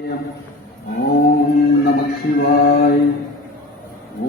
ஓம் நம சிவாய்.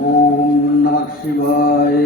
ஓம் நம சிவாய்.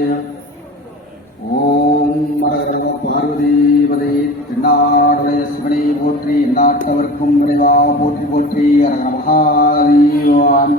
ஓம் மரகர பார்வதிபதே. திருநாடய சிவனை போற்றி, எந்நாட்டவர்க்கும் நிறைவா போற்றி போற்றி. அரகர மகாதேவாம்,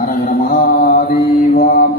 அரகர மகாதேவாம்.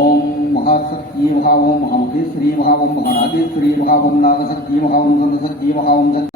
ஓம் மகாசக்தி மகாவோம், மகாமகேஸ்வரி மகாவோம், மகாநாகேஸ்வரி மகாவோம், நாகசக்தி மகாவோம், சந்தசக்தி மகாவோம். சந்த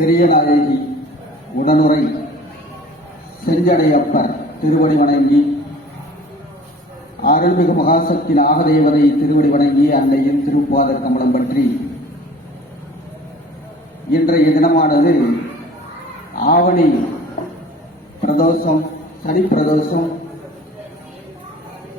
பெரிய நாயகி உடனுரை செஞ்சடையப்பர் திருவடி வணங்கி, அருள்மிகு மகாசக்தி நாகதேவதை திருவடி வணங்கி, அன்னையின் திருப்பாத கமலம் பற்றி இன்றைய தினமானது ஆவணி பிரதோஷம், சனி பிரதோஷம்,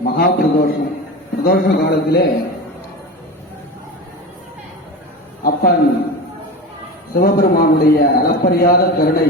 மகா பிரதோஷம். பிரதோஷ காலத்திலே அப்பன் சிவபெருமானுடைய அளப்பரியாத கருணை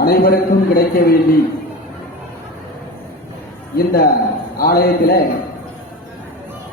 அனைவருக்கும் கிடைக்க வேண்டி இந்த ஆலயத்தில்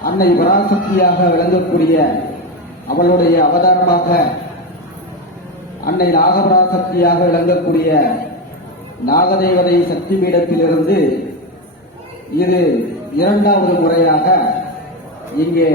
அன்னை பராசக்தியாக விளங்கக்கூடிய அவளுடைய அவதாரமாக அன்னை நாகபராசக்தியாக விளங்கக்கூடிய நாகதேவதை சக்தி பீடத்திலிருந்து இது இரண்டாவது முறையாக இங்கே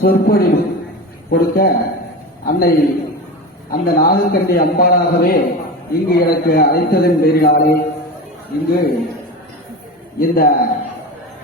சொற்பொழிவு கொடுக்க அன்னை அந்த நாகக்கண்ணி அம்பாளாகவே இங்கு எனக்கு அழைத்ததன் பேரினாலே இங்கு இந்த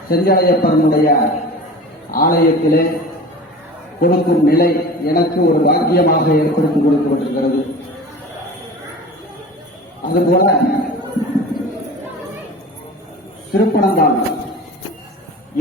செஞ்சடையப்பனுடைய ஆலயத்திலே கொடுக்கும் நிலை எனக்கு ஒரு பாக்கியமாக ஏற்படுத்தி கொடுக்கப்பட்டிருக்கிறது. அதுபோல திருப்பனந்தாள்,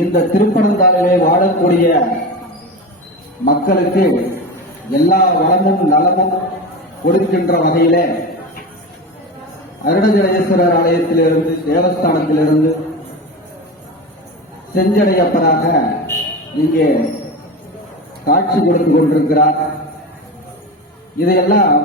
இந்த திருப்பனந்தாளிலே வாழக்கூடிய மக்களுக்கு எல்லா வளமும் நலமும் கொடுக்கின்ற வகையிலே அருணஜலேஸ்வரர் ஆலயத்திலிருந்து, தேவஸ்தானத்திலிருந்து செஞ்சடையப்பராக இங்கே காட்சி கொடுத்துக் கொண்டிருக்கிறார். இதையெல்லாம்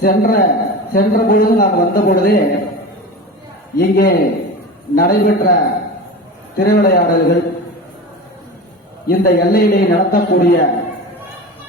சென்ற பொழுது நான் வந்த பொழுதே இங்கே நடைபெற்ற திருவிளையாடல்கள், இந்த எல்லையிலே நடத்தக்கூடிய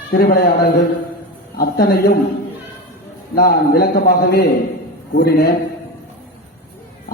திருவிளையாடல்கள் அத்தனையும் நான் விளக்கமாகவே கூறினேன்.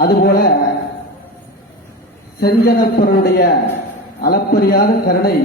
அதுபோல செஞ்சடையப்பருடைய அளப்பரியாத கருணை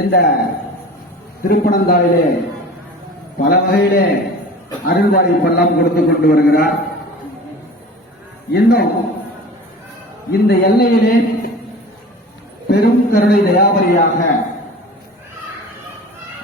இந்த திருப்பனந்தாளிலே பல வகையிலே அருள்வாய்ப்பெல்லாம் கொடுத்துக் கொண்டு வருகிறார். இன்னும் இந்த எல்லையிலே பெரும் கருணை தயாபரியாக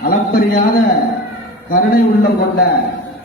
அளப்பரியாத கருணை உள்ளம் கொண்ட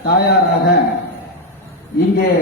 தாயாராக இங்கே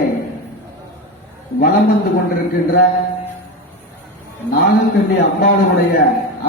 வலம் வந்து கொண்டிருக்கின்ற நாகக்கண்ணி அம்பாளுடைய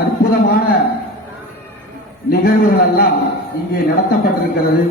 அற்புதமான நிகழ்வுகள் எல்லாம் இங்கே நடத்தப்பட்டிருக்கிறது.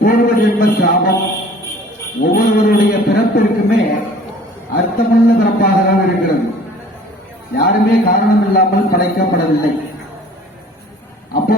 பூர்வ ஜென்ம சாபம் ஒவ்வொருவருடைய பிறப்பிற்குமே அர்த்தமுள்ள பிறப்பாக இருக்கிறது. யாருமே காரணம் இல்லாமல் படைக்கப்படவில்லை. அப்போ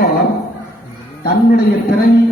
தன்னுடைய பிறவி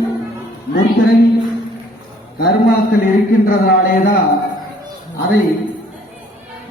முற்பிறவி கர்மாக்கள் இருக்கின்றதாலேதான் அதை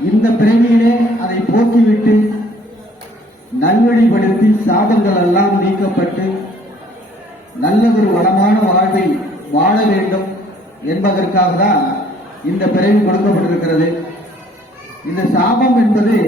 இந்த பிறவியிலே அதை போக்கிவிட்டு நல்வழிப்படுத்தி சாபங்கள் எல்லாம் நீக்கப்பட்டு நல்லதொரு வளமான வாழ்வை வாழ வேண்டும் என்பதற்காக தான் இந்த பிறவி கொடுக்கப்பட்டிருக்கிறது. இந்த சாபம் என்பது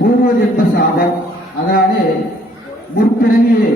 பூர்வ ஜென்ம சாபம். அதனாலே முற்பிறவியே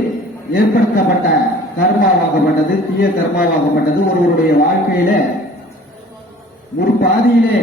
ஏற்படுத்தப்பட்ட கர்மாவாகப்பட்டது, தீய கர்மாவாகப்பட்டது. ஒருவருடைய வாழ்க்கையில முற்பாதியிலே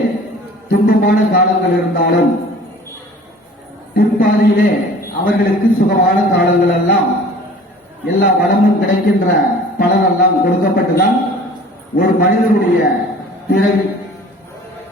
துன்பமான காலங்கள் இருந்தாலும் பிற்பாதியிலே அவர்களுக்கு சுகமான காலங்கள் எல்லாம் எல்லா வளமும் கிடைக்கின்ற பலனெல்லாம் கொடுக்கப்பட்டுதான் ஒரு மனிதனுடைய பிறவி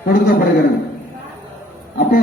கொடுக்கப்படுகிறது. அப்போ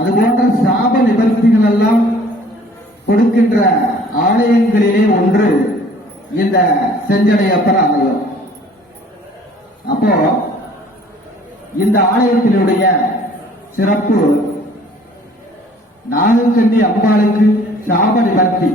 அதுபோன்ற சாப நிவர்த்திகள் எல்லாம் கொடுக்கின்ற ஆலயங்களிலே ஒன்று இந்த செஞ்சடையப்பர் ஆலயம். அப்போ இந்த ஆலயத்தினுடைய சிறப்பு நாகக்கண்ணி அம்பாளுக்கு சாப நிவர்த்தி.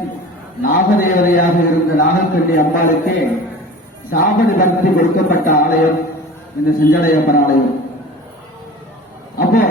நாகதேவதையாக இருந்த நாகக்கண்ணி அம்பாளுக்கே சாப நிவர்த்தி கொடுக்கப்பட்ட ஆலயம் இந்த செஞ்சடையப்பர் ஆலயம். அப்போ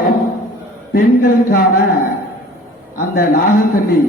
பெண்களுக்கான அந்த நாகக்கண்ணி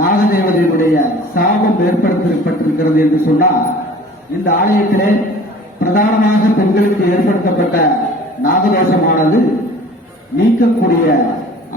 நாகதேவதையினுடைய சாபம் ஏற்படுத்தப்பட்டிருக்கிறது என்று சொன்னால், இந்த ஆலயத்திலே பிரதானமாக பெண்களுக்கு ஏற்படுத்தப்பட்ட நாகதோஷமானது நீக்கக்கூடிய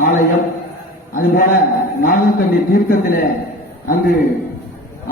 ஆலயம். அதுபோல நாகக்கண்ணி தீர்த்தத்திலே அங்கு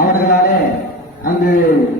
அவர்களாலே அங்கு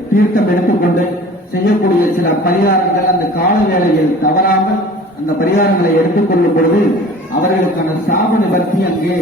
தீர்த்தம் எடுத்துக்கொண்டு செய்யக்கூடிய சில பரிகாரங்கள் அந்த கால வேளையில் தவறாமல் அந்த பரிகாரங்களை எடுத்துக்கொள்ளும் பொழுது அவர்களுக்கான சாப நிவர்த்தி அங்கே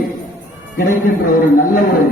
கிடைக்கின்ற ஒரு நல்ல ஒரு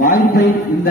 வாய்ப்பை இந்த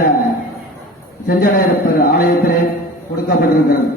செஞ்சடையப்பர் ஆலயத்திலே கொடுக்கப்பட்டிருக்கிறது.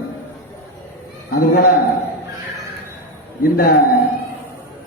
அதுபோல இந்த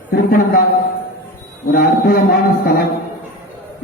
திருப்பனந்தாள் ஒரு அற்புதமான ஸ்தலம்.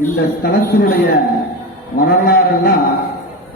இந்த ஸ்தலத்தினுடைய வரலாறெல்லாம்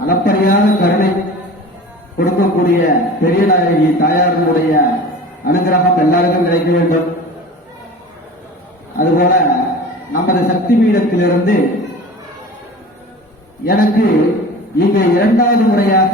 அளப்பரியாத கருணை கொடுக்கக்கூடிய பெரிய நாயகி தாயாரினுடைய அனுகிரகம் எல்லாருக்கும் கிடைக்க வேண்டும். அதுபோல நமது சக்தி பீடத்திலிருந்து எனக்கு இங்கு இரண்டாவது முறையாக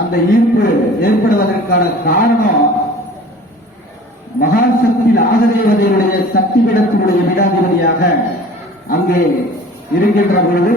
அந்த ஈர்ப்பு ஏற்படுவதற்கான காரணம், மகாசக்தி நாகதேவதையுடைய சக்தி பீடத்தினுடைய பீடாதிபதியாக அங்கே இருக்கின்ற பொழுது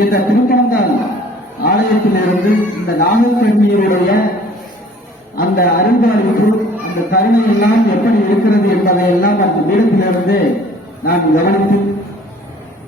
இந்த திருப்பனந்தாள் ஆலயத்திலிருந்து இந்த நாகக்கண்ணியுடைய அந்த அருள்பாலிப்பு, அந்த கருணை எல்லாம் எப்படி இருக்கிறது என்பதை எல்லாம் அந்த பீடத்திலிருந்து நான் கவனித்து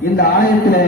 இந்த ஆலயத்தில்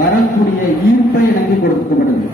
வரக்கூடிய ஈர்ப்பை எனக்கு கொடுக்கப்பட்டது.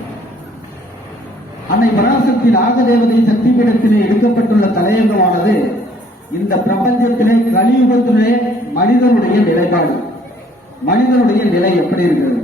அன்னை பராசக்தி நாகதேவதை சக்தி பீடத்திலே எடுக்கப்பட்டுள்ள தலையங்கமானது இந்த பிரபஞ்சத்திலே கலியுகத்திலே மனிதனுடைய நிலைப்பாடு, மனிதனுடைய நிலை எப்படி இருக்கிறது,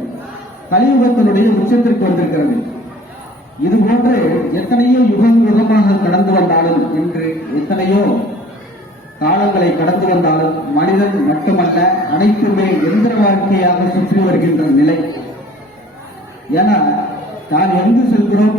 கலியுகத்தினுடைய உச்சத்திற்கு வந்திருக்கிறது. இது போன்று எத்தனையோ யுகமாக கடந்து வந்தாலும், இன்று எத்தனையோ காலங்களை கடந்து வந்தாலும் மனிதன் மட்டுமல்ல அனைத்துமே எந்திர வாழ்க்கையாக சுற்றி வருகின்ற நிலை. ஏன்னா தான் எங்கு செல்கிறோம்,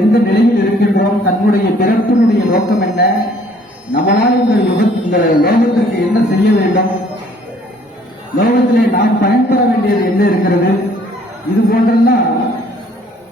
எந்த நிலையில் இருக்கின்றோம், தன்னுடைய பிறப்பினுடைய நோக்கம் என்ன, நம்மளால் இந்த லோகத்திற்கு என்ன செய்ய வேண்டும், லோகத்திலே நாம் பயன்பெற வேண்டியது என்ன இருக்கிறது, இது போன்றெல்லாம்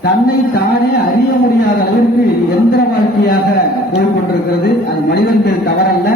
தன்னை தானே அறிய முடியாத அளவிற்கு எந்திர வாழ்க்கையாக போய்கொண்டிருக்கிறது. அது மனிதன் மேல் தவறல்ல,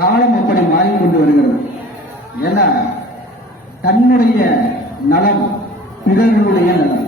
காலம் அப்படி மாறிக்கொண்டு வருகிறது. ஏன்னா தன்னுடைய நலம், பிறர்களுடைய நலம்,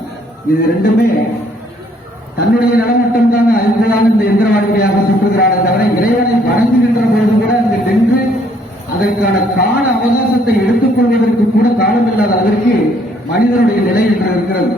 இது ரெண்டுமே தன்னுடைய நலம் மட்டும்தான் அறிந்துதான் இந்த எந்திர வாழ்க்கையாக சுற்றுகிறானே தவிர இறைவனை வணங்குகின்ற பொழுது கூட அங்கு நின்று அதற்கான கால அவகாசத்தை எடுத்துக் கொள்வதற்கு கூட காலமில்லாத அளவிற்கு மனிதனுடைய நிலை என்று இருக்கிறது.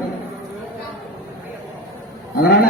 அதனால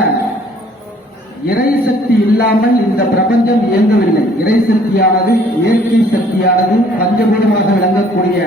இறை சக்தி இல்லாமல் இந்த பிரபஞ்சம் இயங்கவில்லை. இறை சக்தியானது, இயற்கை சக்தியானது, பஞ்சபூதமாக விளங்கக்கூடிய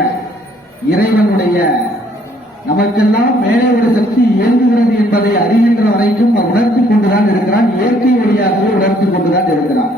இறைவனுடைய நமக்கெல்லாம் மேலே ஒரு சக்தி இயங்குகிறது என்பதை அறிகின்ற வரைக்கும் உணர்த்திக் கொண்டுதான் இருக்கிறான். இயற்கை வழியாகவே உணர்த்திக் கொண்டுதான் இருக்கிறான்.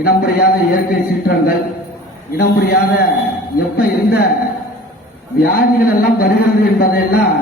இனம் புரியாத இயற்கை சீற்றங்கள், இனம் புரியாத எப்ப எந்த வியாதிகள் எல்லாம் வருகிறது என்பதையெல்லாம்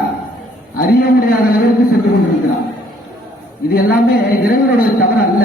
அறிய முடியாத அளவிற்கு சென்று கொண்டிருக்கிறான். இது எல்லாமே இறைவனுடைய தவறு அல்ல,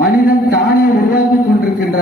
மனிதன் தானே உருவாக்கிக் கொண்டிருக்கின்ற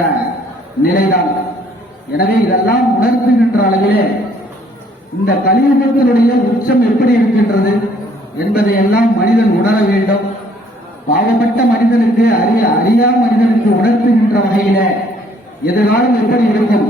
நிலைதான். எனவே இதெல்லாம் உணர்த்துகின்ற அளவிலே இந்த கலியுகத்தினுடைய உச்சம் எப்படி இருக்கின்றது என்பதை எல்லாம் மனிதன் உணர வேண்டும். பாவப்பட்ட மனிதனுக்கு, அறியா மனிதனுக்கு உணர்த்துகின்ற வகையில எதிர்காலம் எப்படி இருக்கும்,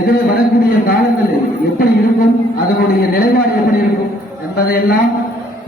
எதிரே வரக்கூடிய காலங்கள் எப்படி இருக்கும், அதனுடைய நிலைப்பாடு எப்படி இருக்கும் என்பதையெல்லாம்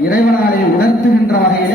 இறைவனாலே உணர்த்துகின்ற வகையில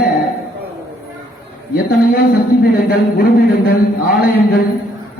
எத்தனையோ சக்தி பீடங்கள், குருபீடங்கள், ஆலயங்கள்,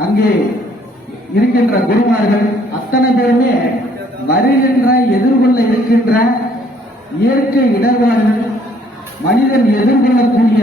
அங்கே இருக்கின்ற குருமார்கள் அத்தனை பேருமே வருகின்ற எதிர்கொள்ள இருக்கின்ற இயற்கை இடர்பாடுகள், மனிதன் எதிர்கொள்ளக்கூடிய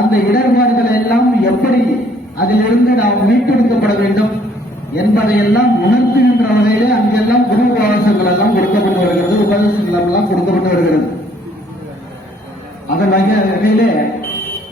அந்த இடர்பாடுகள் எல்லாம் எப்படி அதிலிருந்து நாம் மீட்டெடுக்கப்பட வேண்டும் என்பதையெல்லாம் உணர்த்துகின்ற வகையிலே அங்கெல்லாம் குரு உபவாசங்கள் எல்லாம் கொடுக்கப்பட்டு வருகிறது, உபதேசங்கள் எல்லாம் கொடுக்கப்பட்டு வருகிறது. அதன் வகையிலே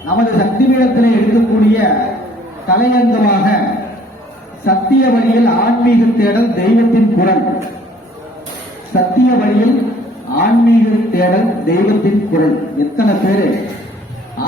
நமது சக்தி பீடத்திலே இருக்கக்கூடிய தலையங்கமாக சத்திய வழியில் ஆன்மீக தேடல் தெய்வத்தின் குரல். சத்திய வழியில் ஆன்மீக தேடல் தெய்வத்தின் குரல். எத்தனை பேரு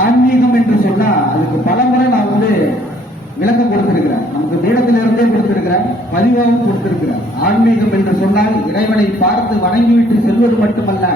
ஆன்மீகம் என்று சொன்னா அதுக்கு பல முறை நான் விளக்கம் கொடுத்திருக்கிறேன். நமக்கு பீடத்திலிருந்தே கொடுத்திருக்கிறேன், பதிவாகவும் கொடுத்திருக்கிறேன். ஆன்மீகம் என்று சொன்னால் இறைவனை பார்த்து வணங்கிவிட்டு செல்வது மட்டுமல்ல,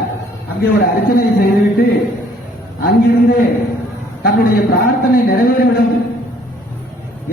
அங்கே ஒரு அர்ச்சனை செய்துவிட்டு அங்கிருந்து தன்னுடைய பிரார்த்தனை நிறைவேறிவிடும்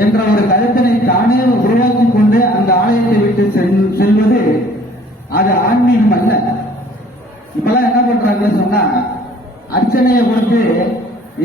என்ற ஒரு கருத்தினை தானே உருவாக்கிக் கொண்டு அந்த ஆலயத்தை விட்டு செல்வது அது ஆன்மீகம் அல்ல. இப்பெல்லாம் என்ன பண்றாங்கன்னு சொன்னா, அர்ச்சனையை கொடுத்து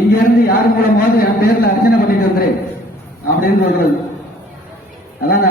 இங்க இருந்து யாரு மூலமாவது என் பேர்ல அர்ச்சனை பண்ணிட்டு வந்துரு அப்படின்னு சொல்றது. அதான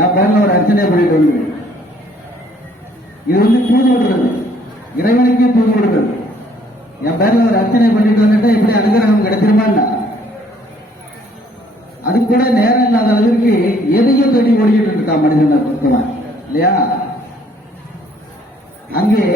என் பேர்ல ஒரு அர்ச்சனை பண்ணிட்டு வந்து, இது தூது விடுறது, இறைவனுக்கே தூது விடுறது. என் பேர்ல ஒரு அர்ச்சனை பண்ணிட்டு வந்துட்டா இப்படி அனுகிரகம் கிடைச்சிருமா? அது கூட நேரம் இல்லாத அளவிற்கு எதையும் தேடி ஓடிக்கிட்டு இருக்கா மனிதன் இல்லையா? அங்கே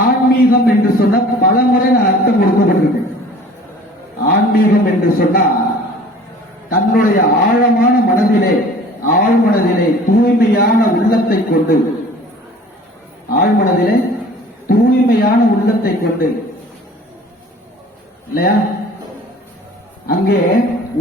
ஆன்மீகம் என்று சொன்ன பல முறை நான் அர்த்தம் கொடுக்கப்பட்டிருக்கேன். ஆன்மீகம் என்று சொன்னா தன்னுடைய ஆழமான மனதிலே, ஆழ்மனதிலே தூய்மையான உள்ளத்தை கொண்டு, ஆழ்மனதிலே தூய்மையான உள்ளத்தை கொண்டு, இல்லையா? அங்கே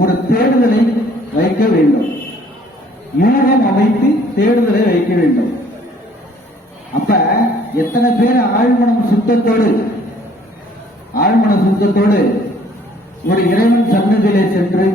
ஒரு தேடுதலை வைக்க வேண்டும், யூகம் அமைத்து தேடுதலை வைக்க வேண்டும். அப்ப எத்தனை பேர் ஆழ்மனம் சுத்தத்தோடு ஒரு இறைவன் சன்னதியிலே சென்று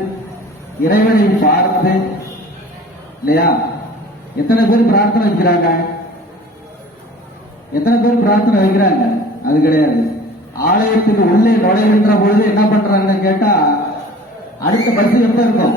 இறைவனை பார்த்து, இல்லையா? எத்தனை பேர் பிரார்த்தனை வைக்கிறாங்க? எத்தனை பேர் பிரார்த்தனை வைக்கிறாங்க? அது கிடையாது. ஆலயத்துக்கு உள்ளே நுழைகின்ற பொழுது என்ன பண்றாங்கன்னு கேட்டா, அடுத்த பஸ் எப்ப இருக்கும்?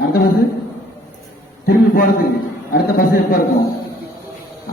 அடுத்த பஸ் திரும்பி போறதுக்கு அடுத்த பஸ் எப்ப இருக்கும்?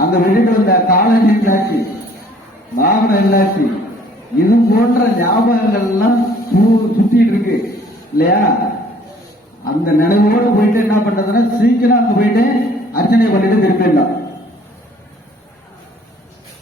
அங்க விட்டுட்டு வந்த காலனி இல்லாச்சு, வாகனம் இல்லாச்சு, இது போன்ற ஞாபகங்கள் எல்லாம் சுத்திட்டு இருக்கு இல்லையா? அந்த நினைவோடு போயிட்டு என்ன பண்றதுன்னா, சீக்கிரம் அங்க போயிட்டு அர்ச்சனை பண்ணிட்டு திருப்பிடலாம்.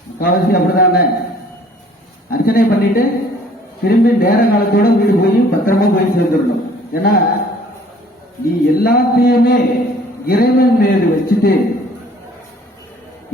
முக்காவாசி அப்படிதானே? அர்ச்சனை பண்ணிட்டு திரும்பி நேர காலத்தோட வீடு போய் பத்திரமா போய் சேர்ந்துடணும். ஏன்னா நீ எல்லாத்தையுமே இறைவன் மீது வச்சுட்டு,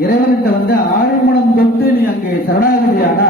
இறைவன்கிட்ட ஆழ்மனம் தொட்டு நீ அங்கே சரணாகதி ஆனா,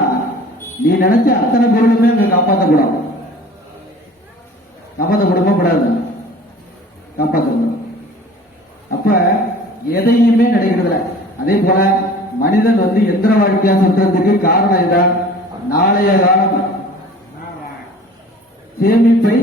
நீ நினைச்ச அத்தனை பொருளுமே அங்க காப்பாற்றப்படாது. காப்பாற்றப்படாது, காப்பாற்றப்படும். அப்ப எதையுமே கிடைக்கிறதுல. அதே போல மனிதன் எந்திர வாழ்க்கையா சுற்றுறதுக்கு காரணம் இதான். நாளைய காலம் சேமிப்பை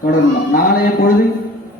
தொடரணும். நாளைய பொழுது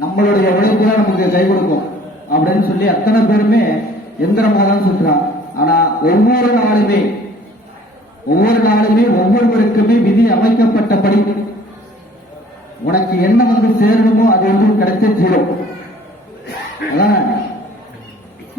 நம்மளுடைய உழைப்புதான் நமக்கு கை கொடுக்கும் அப்படின்னு சொல்லி அத்தனை பேருமே எந்திரமாக தான் சுற்றுறான். ஆனா ஒவ்வொரு நாளுமே ஒவ்வொருவருக்குமே விதி அமைக்கப்பட்டபடி உனக்கு என்ன சேரணுமோ அது கிடைச்சே தீரும். அதான்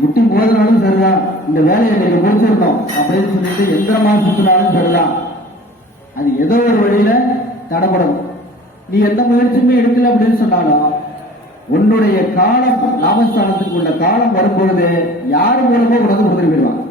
முட்டி மோதினாலும் சரிதான், இந்த வேலையை நீங்க முடிச்சிடணும் அப்படின்னு சொல்லிட்டு எந்திரமாக சுற்றினாலும் சரிதான், அது ஏதோ ஒரு வழியில தடப்படும். நீ எந்த முயற்சியுமே எடுக்கல அப்படின்னு சொன்னாலும் உன்னுடைய காலம், லாபஸ்தானத்துக்கு உள்ள காலம் வரும்பொழுது யாரு மூலமோ உனக்கு கொடுத்துட்டு போயிடுவாங்க.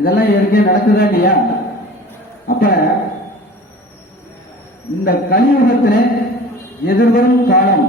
இதெல்லாம் இயற்கையா நடக்குதா இல்லையா? அப்ப இந்த கலியுகத்தில எதிர்வரும் காலம்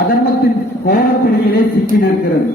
அதர்மத்தின் கோரப்பிடியிலே சிக்கி நிற்கிறது.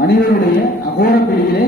மனிதனுடைய அகோர பிடியிலே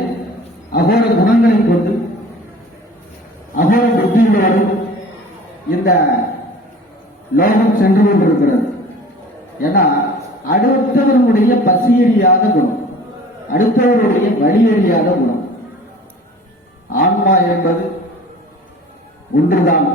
அகோர குணங்களை கொண்டு அகோர புத்தியோடு இந்த லோகம் சென்று கொண்டிருக்கிறது. ஏன்னா அடுத்தவர்களுடைய பசியறியாத குணம், அடுத்தவருடைய வழியறியாத குணம். ஆன்மா என்பது ஒன்றுதான்.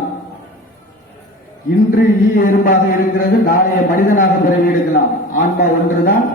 இன்று ஈ எறும்பாக இருக்கிறது, நாளைய மனிதனாக பிறவி எடுக்கலாம். ஆன்மா ஒன்றுதான்.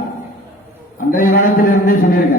அன்றைய காலத்தில் இருந்தே சொல்லியிருக்க,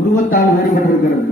உருவத்தால் வேறுபட்டிருக்கிறது.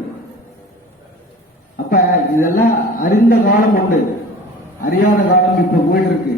அப்ப இதெல்லாம் அறிந்த காலம் உண்டு, அறியாத காலம் இப்ப போயிட்டு இருக்கு.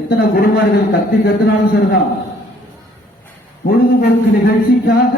எத்தனை குருமார்கள் கத்தினாலும் சரிதான், பொழுதுபோக்கு நிகழ்ச்சிக்காக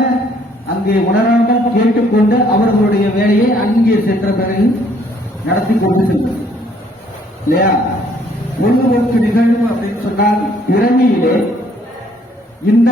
அங்கே உணராமல் கேட்டுக்கொண்டு அவர்களுடைய வேலையை அங்கே சென்ற பிறகு நடத்தி கொண்டு செல்வது இல்லையா? பொழுதுபோக்கு நிகழ்வு அப்படின்னு சொன்னால் பிறவியிலே இந்த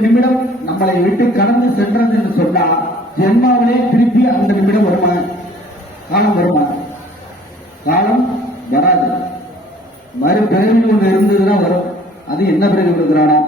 நிமிடம் நம்மளை விட்டு கடந்து சென்றது என்று சொன்னால் ஜென்மாவிலே திருப்பி அந்த நிமிடம் வருமா? காலம் வருமா? காலம் வராது. மறுபிறவி ஒன்று இருந்ததுதான் வரும். அது என்ன பிறகு கொடுக்கிறானா?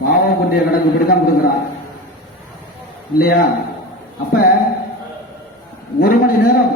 பாவம் கொண்டிய கணக்கு இப்படிதான் கொடுக்கிறான் இல்லையா? அப்ப ஒரு மணி நேரம்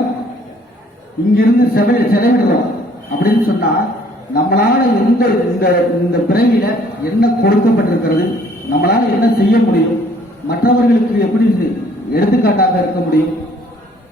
இங்கிருந்து செலவிடுறோம் அப்படின்னு சொன்னா நம்மளால இந்த பிறவியில என்ன கொடுக்கப்பட்டிருக்கிறது, நம்மளால என்ன செய்ய முடியும், மற்றவர்களுக்கு எப்படி எடுத்துக்காட்டாக இருக்க முடியும்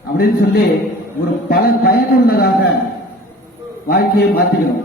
அப்படின்னு சொல்லி ஒரு பல பயனுள்ளதாக வாழ்க்கையை மாற்றிக்கணும்.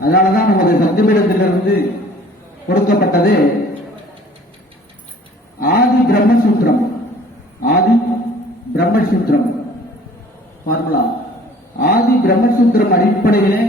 அதனாலதான் நமது சங்கமீடத்திலிருந்து கொடுக்கப்பட்டது ஆதி பிரம்மசூத்திரம். ஆதி பிரம்மசூத்திரம் ஃபார்முலா. ஆதி பிரம்மசூத்திரம் அடிப்படையிலே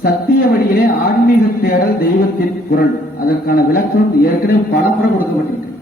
சத்திய வழியிலே ஆன்மீக தேடல் தெய்வத்தின் குரல். அதற்கான விளக்கம் ஏற்கனவே பலமுறை கொடுக்கப்பட்டிருக்கு.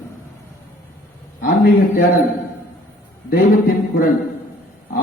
ஆன்மீக தேடல் தெய்வத்தின் குரல்.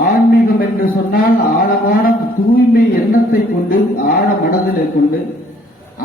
ஆன்மீகம் என்று சொன்னால் ஆழமான தூய்மை எண்ணத்தை கொண்டு, ஆழ மனதிலே கொண்டு,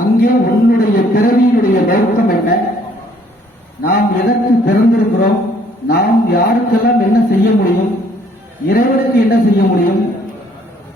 அங்கே உன்னுடைய பிறவியினுடைய நோக்கம் என்ன, நாம் எதற்கு பிறந்திருக்கிறோம், நாம் யாருக்கெல்லாம் என்ன செய்ய முடியும், இறைவனுக்கு என்ன செய்ய முடியும்,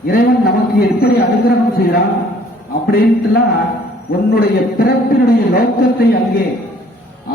இறைவன் நமக்கு எப்படி அனுகிரகம் செய்கிறான் அப்படின்ட்டுலாம் உன்னுடைய பிறப்பினுடைய நோக்கத்தை அங்கே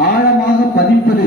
ஆழமாக பதிப்பது,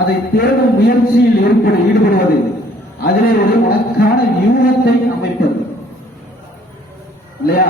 அதை தேடும் முயற்சியில் ஈடுபடுவது, அதிலே ஒரு உனக்கான யூகத்தை அமைப்பது இல்லையா?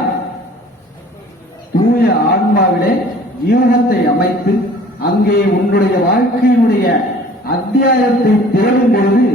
தூய ஆன்மாவிலே யூகத்தை அமைத்து அங்கே உன்னுடைய வாழ்க்கையினுடைய அத்தியாயத்தை தேடும் பொழுது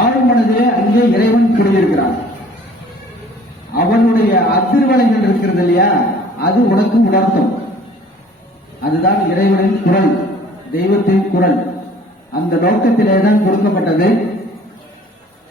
ஆழ்மனதிலே அங்கே இறைவன் குடியிருக்கிறான். அவனுடைய அதிர்வலைகள் இருக்கிறது இல்லையா, அது உனக்கு உணர்த்தும். அதுதான் இறைவனின் குரல், தெய்வத்தின் குரல். அந்த நோக்கத்திலே தான் கொடுக்கப்பட்டது.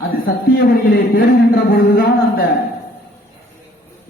அது சத்திய வழியிலே தேடுகின்ற பொழுதுதான் அந்த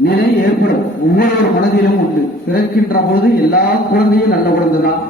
நிலை ஏற்படும். ஒவ்வொரு மனதிலும் உண்டு. பிறக்கின்ற பொழுது எல்லா குழந்தையும் நல்ல குழந்தைதான்.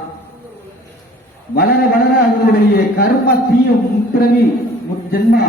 வளர வளர அதனுடைய கர்ம தீய முற்பிறவி முற்ஜென்மா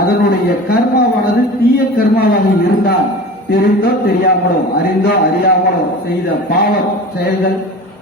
அதனுடைய கர்மாவானது தீய கர்மாவாக இருந்தால், தெரிந்தோ தெரியாமலோ அறிந்தோ அறியாமலோ செய்த பாவ செயல்கள்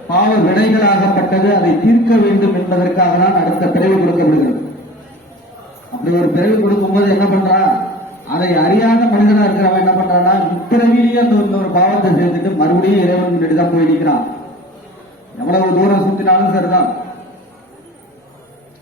பாவ வினைகளாகப்பட்டது, அதை தீர்க்க வேண்டும் என்பதற்காக தான் அடுத்த பிறவி கொடுக்கப்படுகிறது. அப்படி ஒரு பிறவி கொடுக்கும்போது என்ன பண்றான், அதை அறியாத மனிதனா இருக்கிறவன் என்ன பண்றான்னா, இப்பிறவிலேயே அந்த ஒரு பாவத்தை சேர்த்துட்டு மறுபடியும் இறைவன் முன்னாடி தான் போய் நிற்கிறான். எவ்வளவு தூரம் சுத்தினாலும் சரிதான்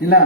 இல்ல,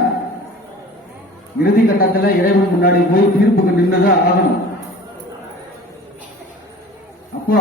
இறுதி கட்டத்தில் இறைவன் முன்னாடி போய் தீர்ப்புக்கு நின்றுதான் ஆகணும். அப்போ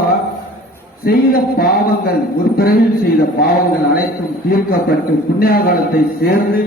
செய்த பாவங்கள், ஒரு பிறவில் செய்த பாவங்கள் அனைத்தும் தீர்க்கப்பட்டு புண்ணியகாலத்தை சேர்ந்து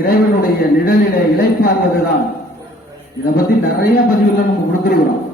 இறைவனுடைய நிழலிலே இளைப்பார்வதுதான். இதை பத்தி நிறைய பதிவுகள் நம்ம கொடுத்துருக்கிறோம்.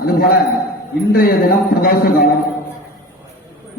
அதுபோல இன்றைய தினம் பிரதோஷ காலம்.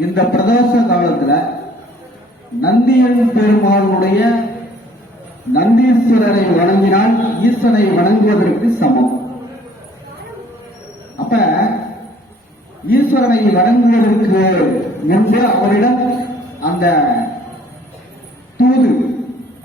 இந்த பிரதோஷ காலத்துல நந்தியன் பெருமாளுடைய நந்தீஸ்வரரை வணங்கினால் ஈசனை வணங்குவதற்கு சமம். அப்ப ஈஸ்வரனை வணங்குவதற்கு முன்பு அவரிடம் அந்த தூது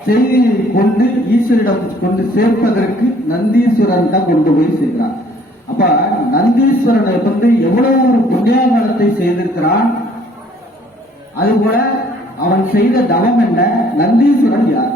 செய்தியை கொண்டு ஈஸ்வரிடம் கொண்டு சேர்ப்பதற்கு நந்தீஸ்வரன் தான் கொண்டு போய் சேர்க்கிறான். அப்ப நந்தீஸ்வரனை கொண்டு எவ்வளவு ஒரு புண்ணியகாலத்தை செய்திருக்கிறான். அதுபோல அவன் செய்த தவம் என்ன, நந்தீஸ்வரன் யார்?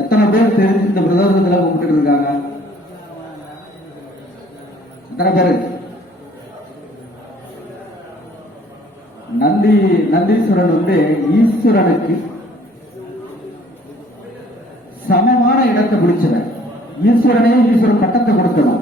எத்தனை பேர் தெரிஞ்சு இந்த பிரதோஷத்துல கும்பிட்டு இருக்காங்க? எத்தனை பேரு? நந்தீஸ்வரன் ஈஸ்வரனுக்கு சமமான இடத்தை பிடிச்சவன். ஈஸ்வரனே ஈஸ்வரன் பட்டத்தை கொடுத்தவன்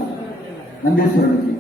நந்தீஸ்வரனுக்கு.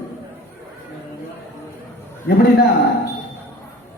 எப்படின்னா,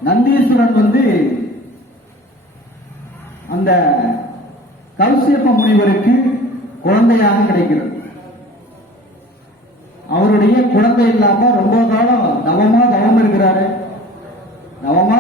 நந்தீஸ்வரன் அந்த கௌசியப்ப முனிவருக்கு குழந்தையாக கிடைக்கிறது. அவருடைய குழந்தை இல்லாம ரொம்ப காலம் தவம் இருக்கிறாரு.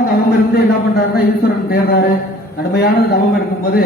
தவம் இருந்து என்ன பண்றாருன்னா ஈஸ்வரன் தேடுறாரு. கடுமையான தவம் இருக்கும்போது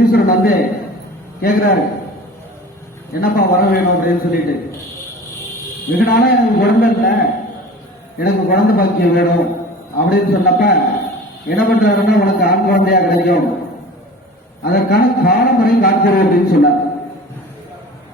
ஈஸ்வரன் கேட்கிறாரு, என்னப்பா வர வேணும் அப்படின்னு சொல்லிட்டு. வெகு நாளா எனக்கு குழந்தை இல்லை, எனக்கு குழந்தை பாக்கியம் வேணும் அப்படின்னு சொன்னப்ப என்ன பண்றாருன்னா, உனக்கு ஆண் குழந்தையா கிடைக்கும், அதற்கான காலம் வரை காத்திரு அப்படின்னு சொன்னார்.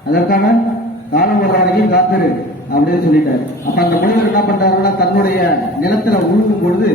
அதற்கான காலம் வர வரைக்கும் காத்திரு அப்படின்னு சொல்லிட்டாரு. அப்ப அந்த முனிவர் என்ன பண்றாருன்னா, தன்னுடைய நிலத்துல உழுகும் பொழுது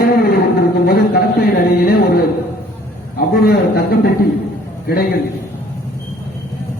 ஏழு கொண்டு இருக்கும் போது கடற்கரை அடியிலே ஒரு அபூர்வ தங்கம் பெட்டி கிடைக்கிறது.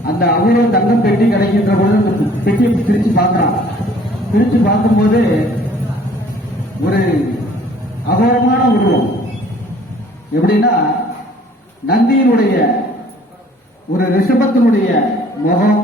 அந்த அபூர்வ தங்கம் பெட்டி கிடைக்கின்ற பொழுது அந்த பெட்டியை பிரிச்சு பார்க்கிறான். பிரிச்சு பார்க்கும்போது ஒரு அகோரமான உருவம். எப்படின்னா, நந்தியினுடைய ஒரு ரிஷபத்தினுடைய முகம்,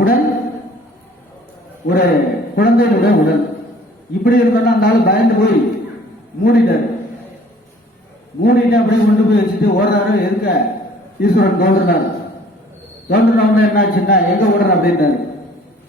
உடல் ஒரு குழந்தையினுடைய உடல். இப்படி இருந்தோம்னா அந்த ஆள் பயந்து போய் மூடிட்டு அப்படியே கொண்டு போய் வச்சுட்டு ஓடுறாரு. எதுக்க ஈஸ்வரன் தோன்றினார். தோன்றினவன என்னாச்சுன்னா, எங்க ஓடுற அப்படின்றாரு.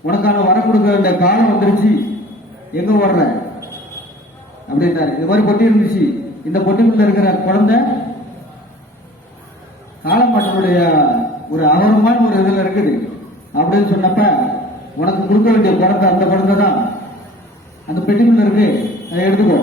உனக்கான வரம் கொடுக்க வேண்டிய காலம் வந்துருச்சு, எங்க ஓடுற அப்படின்றாரு. இது மாதிரி பொட்டி இருந்துச்சு. இந்த பொட்டிக்குள்ள இருக்கிற குழந்தை காலமாட்டனுடைய ஒரு அவரமான ஒரு இதுல இருக்குது அப்படின்னு சொன்னப்ப, உனக்கு கொடுக்க வேண்டிய குழந்தை அந்த குழந்தை தான் அந்த பெட்டிக்குள்ள இருக்கு, அதை எடுத்துக்கோ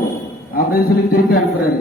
அப்படின்னு சொல்லி திருப்பி அனுப்புறாரு.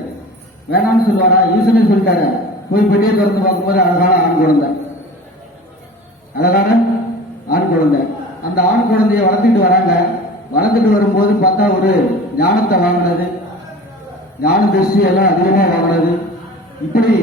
வேணாம்னு சொல்லுவாரா? ஈசனே சொல்லிட்டாரு. போய் பெட்டியை திறந்து பார்க்கும்போது அழகான ஆண் குழந்தை, அழகான ஆண் குழந்தை. அந்த ஆண் குழந்தைய வளர்த்துட்டு வராங்க. வளர்ந்துட்டு வரும்போது பார்த்தா ஒரு ஞானத்தை வாங்கினது, ஞான திருஷ்டி எல்லாம் அதிகமா வாங்கினது. இப்படி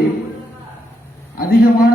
அதிகமான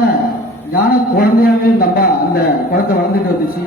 ஞான குழந்தையாவே நம்ம அந்த குழந்தை வளர்ந்துட்டு வந்துச்சு.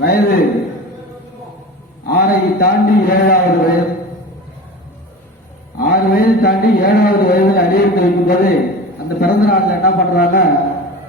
வயது 6 தாண்டி 7வது வயது, 6 வயது தாண்டி 7வது வயதில் அடியெடுத்து வைக்கும்போது அந்த பிறந்த நாளில் என்ன பண்றாங்க,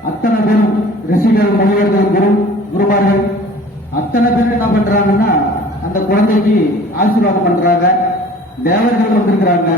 அத்தனை பேரும் ரிஷிகள், முனிவர்கள், குருமார்கள் அத்தனை பேரும் என்ன பண்றாங்கன்னா அந்த குழந்தைக்கு ஆசீர்வாதம் பண்றாங்க. தேவர்கள் வந்திருக்கிறாங்க,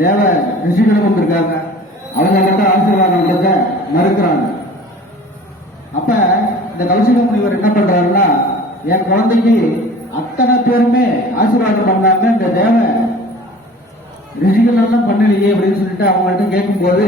தேவ ரிஷிகளும் வந்திருக்காங்க. அவங்க மட்டும் ஆசீர்வாதம் கொடுக்க மறுக்கிறாங்க. அப்ப இந்த கௌசிக முனிவர் என்ன பண்றாருன்னா, என் குழந்தைக்கு அத்தனை பேருமே ஆசீர்வாதம் பண்ணாங்க, இந்த தேவ ரிஷிகள் எல்லாம் பண்ணலையே அப்படின்னு சொல்லிட்டு அவங்கள்ட்ட கேட்கும் போது,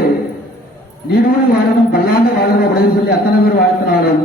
நீடூழி வாழணும், பல்லாண்டு வாழணும் அப்படின்னு சொல்லி அத்தனை பேர் வாழ்த்தினாலும்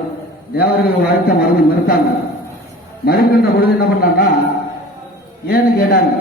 தேவர்கள் வாழ்த்த மறுத்தாங்க. மறுக்கின்ற பொழுது என்ன பண்ணாங்கன்னா, ஏன்னு கேட்டாங்க.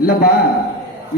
இல்லப்பா,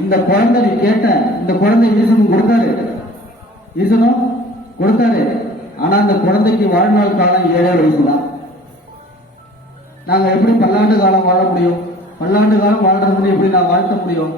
இந்த குழந்தை நீ கேட்ட இந்த குழந்தை ஈசனும் கொடுத்தாரு, ஈசனும் கொடுத்தாரு. ஆனா அந்த குழந்தைக்கு வாழ்நாள் காலம் 7 வயசு தான். நாங்க எப்படி பல்லாண்டு காலம் வாழ முடியும்? பல்லாண்டு காலம் வாழ்றதுன்னு எப்படி நான் வாழ்த்த முடியும்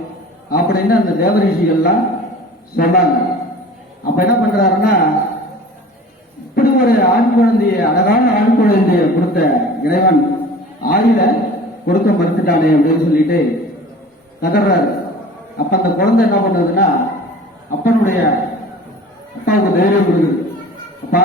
அப்படின்னு அந்த தேவரிஷிகள்லாம் சொன்னாங்க. அப்ப என்ன பண்றாருன்னா, இப்படி ஒரு ஆண் குழந்தைய, அழகான ஆண் குழந்தைய கொடுத்த இறைவன் ஆயுள கொடுக்க மறுத்துட்டானே அப்படின்னு சொல்லிட்டு கதறாரு. அப்ப அந்த குழந்தை என்ன பண்றதுன்னா, அப்பனுடைய அப்பாவுக்கு தைரியம் கொடுக்குது. அப்பா,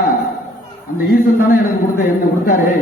அந்த ஈசன் தானே எனக்கு என்ன கொடுத்தாரு,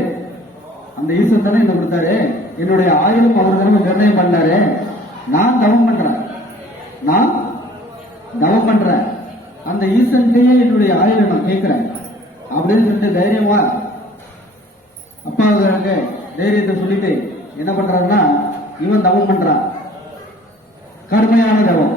அந்த ஈசன் தானே என்ன கொடுத்தாரு, என்னுடைய ஆயுளும் அவர் தானே நிர்ணயம் பண்ணாரு. நான் தவம் பண்றேன், நான் தவம் பண்றேன், அந்த ஈசன்கிட்டயே என்னுடைய ஆயுளை நான் கேட்கிறேன் அப்படின்னு சொல்லிட்டு தைரியமா அப்பாவுக்கு தைரியத்தை சொல்லிட்டு என்ன பண்றாருன்னா, இவன் தவம் பண்றான், கடுமையான தவம்.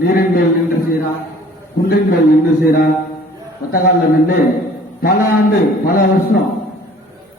நீரின் மேல் நின்று செய்யறான், குன்றின் மேல் நின்று செய்யறான், ஒத்தகாலில் நின்று பல ஆண்டு பல வருஷம்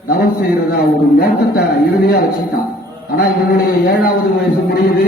தவம் செய்யறதா ஒரு நோக்கத்தை இறுதியா வச்சுட்டான். ஆனா இவனுடைய 7வது வயசு முடியுது.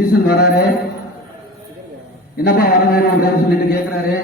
ஈசன் வராரு, என்னப்பா வர வேணும் அப்படின்னு சொல்லிட்டு கேட்கிறாரு.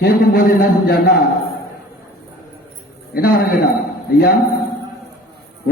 கேட்கும் போது என்ன செஞ்சான்னா, என்ன வர கேட்டா, ஐயா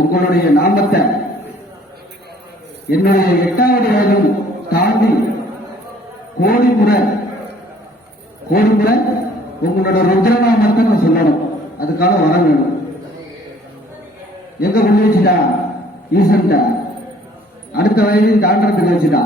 உங்களுடைய நாமத்தை என்னுடைய 8வது வயதும் தாண்டி கோடி முறை உங்களோட ருத்ரநாமத்தை நான் சொல்லணும், அதுக்காக வர வேணும். எங்க கொண்டு வச்சுட்டா, ஈசன்ட்ட அடுத்த வயதையும் தாண்டறதுக்கு வச்சுட்டா.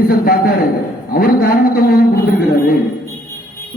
ஈசன் பார்த்தாரு, அவரு காரணத்தோடு கொடுத்திருக்கிறாரு,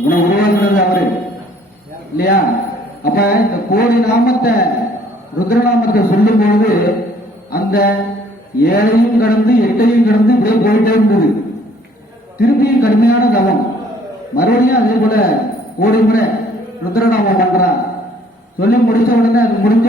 உன உருவாக்குறது அவரு இல்லையா? அப்ப இந்த கோடி நாமத்தை ருத்ரநாமத்தை சொல்லும் பொழுது அந்த 7ஐயும் கடந்து 8ஐயும் கடந்து இப்படியே போயிட்டே இருந்தது. திருப்பியும் கடுமையான தவம், மறுபடியும் அதே போல கோடி முறை ருத்ரநாமம் பண்றா. சொல்லி முடிஞ்ச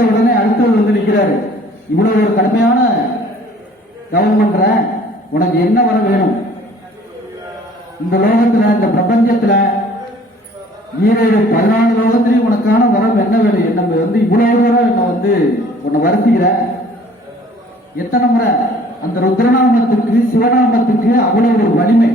உடனே அடுத்தவர் வந்து நிற்கிறாரு. இவ்வளவு ஒரு கடுமையான தவம் பண்ற, உனக்கு என்ன வர வேணும்? இந்த லோகத்துல, இந்த பிரபஞ்சத்துல 14 லோகத்திலையும் உனக்கான வரம் என்ன வேணும்? என்ன வந்து இவ்வளவு தூரம் என்ன வந்து உன்னை வருத்திக்கிற, எத்தனை முறை அந்த ருத்ரநாமத்துக்கு சிவநாமத்துக்கு அவ்வளவு ஒரு வலிமை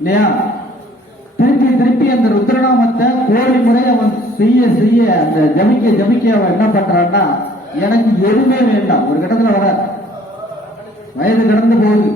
இல்லையா? திருப்பி அந்த ருத்ரநாமத்தை கோடி முறை அவன் செய்ய அந்த ஜபிக்க அவன் என்ன பண்றான்னா, எனக்கு எதுவுமே வேண்டாம். ஒரு கட்டத்துல வர வயது கடந்து போகுது.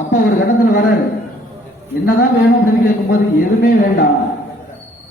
அப்ப ஒரு கட்டத்துல வராரு, என்னதான் வேணும் அப்படின்னு கேட்கும்போது, எதுவுமே வேண்டாம்,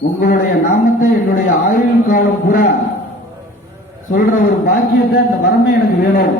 உங்களுடைய நாமத்தை என்னுடைய ஆயுள் காலம் பூரா சொல்ற ஒரு பாக்கியத்தை, அந்த வரமே எனக்கு வேணும்.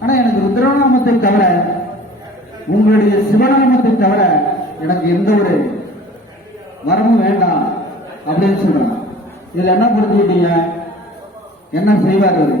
ஆனா எனக்கு ருத்ரநாமத்தை தவிர, உங்களுடைய சிவநாமத்தை தவிர எனக்கு எந்த ஒரு வரமும் வேண்டாம் அப்படின்னு சொல்றாங்க. இதுல என்ன புரிஞ்சுக்கிட்டீங்க? என்ன செய்வார் அவரு?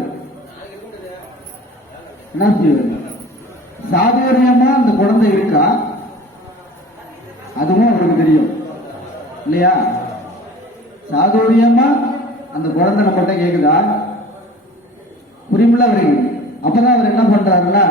என்ன செய்வார்? சாதுரியமா அந்த குழந்தை இருக்கா, அதுவும் அவருக்கு தெரியும் இல்லையா? சாதுரியமா அந்த குழந்தை நம்மகிட்ட கேக்குதா? புரியுமில்ல அவருக்கு? அப்பதான் அவர் என்ன பண்றாருன்னா,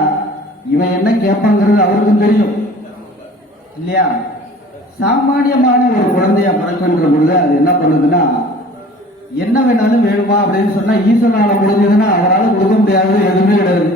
இவன் என்ன கேட்பாங்கிறது அவருக்கும் தெரியும் இல்லையா? சாமானியமான ஒரு குழந்தைய பிறக்கின்ற பொழுது அது என்ன பண்ணுதுன்னா, என்ன வேணாலும் வேணுமா அப்படின்னு சொன்னா ஈஸ்வரனால முடிஞ்சதுன்னா அவரால் கொடுக்க முடியாதது எதுவுமே கிடையாது.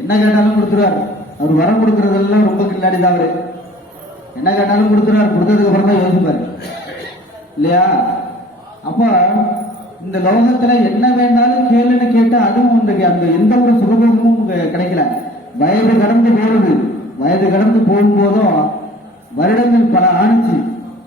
என்ன கேட்டாலும் கொடுத்துருவார். அவர் வரம் கொடுக்கறதெல்லாம் ரொம்ப கில்லாடிதான். அவரு என்ன கேட்டாலும் கொடுத்துருவார். கொடுத்ததுக்கு அப்புறம் தான் யோசிப்பாரு இல்லையா? அப்ப இந்த லோகத்துல என்ன வேண்டாலும் கேளுன்னு கேட்டா அதுவும் அந்த எந்த ஒரு சுகபோகமும் கிடைக்கல. வயது கடந்து போறது, வயது கடந்து போகும்போதும் வருடங்கள் பல ஆணுச்சு.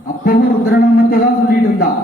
அப்பவும் ருத்ரநாமத்தை தான் சொல்லிட்டு இருந்தான்,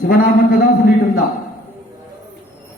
சிவநாமத்தை தான் சொல்லிட்டு இருந்தான்.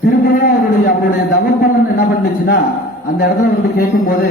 திரும்பவும் அவருடைய தவப்பலன் என்ன பண்ணுச்சுன்னா, அந்த இடத்துல வந்து கேட்கும் போது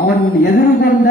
அவன் எதிர்கொண்ட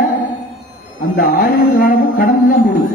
அந்த ஆயுள் காலமும் கடந்துதான் போடுது.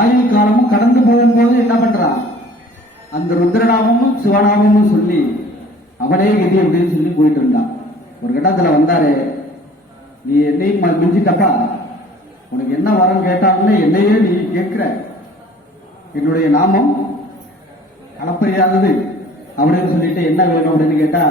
ஆயுள் காலமும் கடந்து போகும்போது என்ன பண்றான், அந்த ருத்ரநாமமும் சிவநாமமும் சொல்லி அவனே கதி அப்படின்னு சொல்லி போயிட்டு இருந்தான். ஒரு கட்டத்துல வந்தாரு, நீ என்னையும் மிஞ்சிட்டப்பா, உனக்கு என்ன வரம் கேட்டாலுமே என்னையே நீ கேட்கிற, என்னுடைய நாமம் அளப்பரியாதது அப்படின்னு சொல்லிட்டு என்ன வேணும் அப்படின்னு கேட்டா,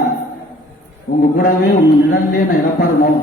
உங்க கூடவே உங்க நிழல்லே நான் இழப்பாரணும்,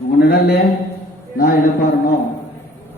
உங்க நிழல்லே நான் இழப்பாரணும்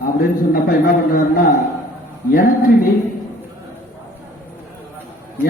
அப்படின்னு சொன்னப்ப என்ன பண்றாருன்னா,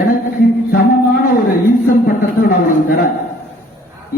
எனக்கு சமமான ஒரு ஈசன் பட்டத்தை நான் உனக்கு தரேன்,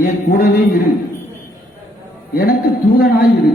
என் கூடவே இரு, எனக்கு தூதனாய் இரு,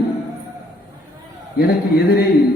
எனக்கு எதிரே இரு.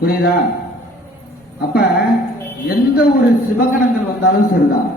புரியுதா? அப்ப எந்த ஒரு சிவகணங்கள் வந்தாலும் சரிதான்,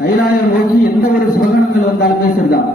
கைலாயம் நோக்கி எந்த ஒரு சிவகணங்கள் வந்தாலுமே சரிதான்,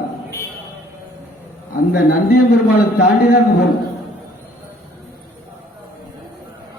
அந்த நந்திய பெருமாளை தாண்டிதான் வரும்.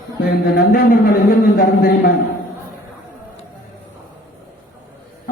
இப்ப இந்த நந்திய பெருமாள் எங்கிருந்து வந்தாருன்னு தெரியுமா?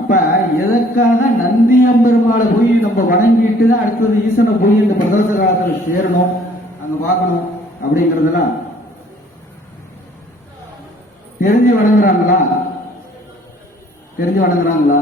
அப்ப எதற்காக நந்தியம்பெருமாளை போய் நம்ம வணங்கிட்டு தான் அடுத்தது ஈசனை போய் இந்த பிரதோஷ காலத்தில் சேரணும், அங்க பார்க்கணும் அப்படிங்கறதெல்லாம் தெரிஞ்சு வணங்குறாங்களா? தெரிஞ்சு வணங்குறாங்களா?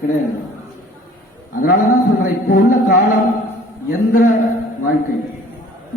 கிடையாது. அதனாலதான் சொல்றேன், இப்ப உள்ள காலம் எந்திர வாழ்க்கை,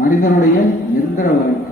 மனிதனுடைய எந்திர வாழ்க்கை.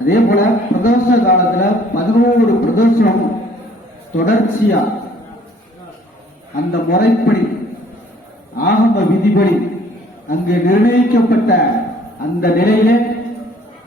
அதே போல பிரதோஷ காலத்துல 11 பிரதோஷம் தொடர்ச்சியா அந்த முறைப்படி ஆகம விதிப்படி அங்கு நிர்ணயிக்கப்பட்ட அந்த நிலையில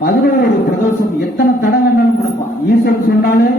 11 பிரதோஷம் எத்தனை தடவை வேணாலும் கொடுப்பான். ஈசன் சொன்னாலே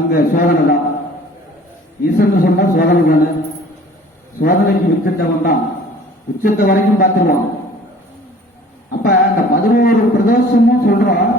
அங்க சோதனை தான். ஈசன் சொன்னா சோதனை தானே, சோதனைக்கு வித்துட்டவன் தான், உச்சத்தை வரைக்கும் பார்த்துருவான். அப்ப அந்த 11 பிரதோஷமும் சொல்றான்,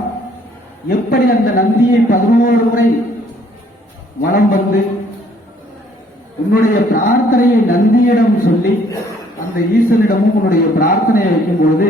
எப்படி அந்த நந்தியை 11 முறை வலம் வந்து உன்னுடைய பிரார்த்தனையை நந்தியிடம் சொல்லி அந்த ஈசனிடமும் உன்னுடைய பிரார்த்தனையை வைக்கும் பொழுது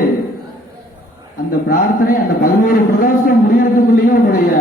அந்த பிரார்த்தனை அந்த 11 பிரதோஷம் முடியறதுக்குள்ளேயே உன்னுடைய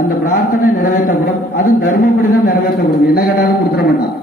அந்த பிரார்த்தனை நிறைவேற்றப்படும். அது தர்மப்படிதான் நிறைவேற்றப்படும். என்ன கேட்டாலும் கொடுத்துட மாட்டான்,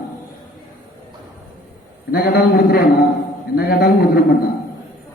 என்ன கேட்டாலும் கொடுத்துருவானா? என்ன கேட்டாலும் கொடுத்துட மாட்டான்.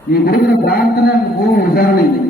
நீ கொடுக்கிற பிரார்த்தனை அங்க போகும் விசாரணை இல்லை,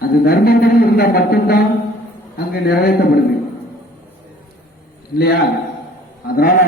அது தர்மப்படி இருந்தால் மட்டும்தான் அங்க நிறைவேற்றப்படுது இல்லையா? அதனால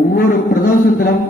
ஒவ்வொரு பிரதோஷத்திலும்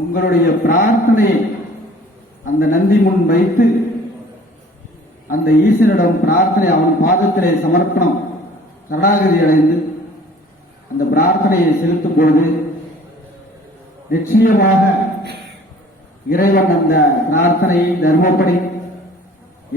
உங்களுடைய பிரார்த்தனையை அந்த நந்தி முன் வைத்து அந்த ஈசனிடம் பிரார்த்தனை அவன் பாதத்திலே சமர்ப்பணம் சரணாகதி அடைந்து அந்த பிரார்த்தனையை செலுத்தும் பொழுது நிச்சயமாக இறைவன் அந்த பிரார்த்தனையை தர்மப்படி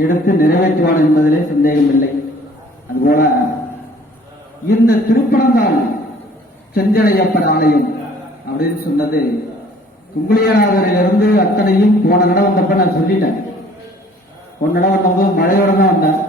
எடுத்து நிறைவேற்றுவான் என்பதிலே சந்தேகமில்லை. அதுபோல இந்த திருப்பனந்தாள் செஞ்சடையப்பர் ஆலயம் அப்படின்னு சொன்னது குங்குளியநாதரிலிருந்து அத்தனையும் போன தடவை வந்தப்ப நான் சொல்லிட்டேன். போன தடவை வந்தபோது மழையோட தான் வந்தேன்,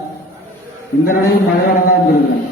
இந்த தடவையும் மழையோட தான் வந்திருக்கேன்.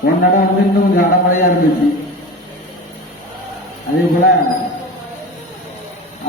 போன தடவை வந்து இன்னும் கொஞ்சம் அடமழையா இருந்துச்சு. அதே போல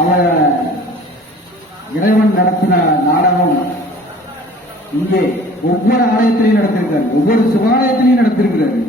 அவர் இறைவன் நடத்தின நாடகம் இங்கே ஒவ்வொரு ஆலயத்திலையும் நடத்திருக்காரு, ஒவ்வொரு சிவாலயத்திலையும் நடத்திருக்கிறாரு.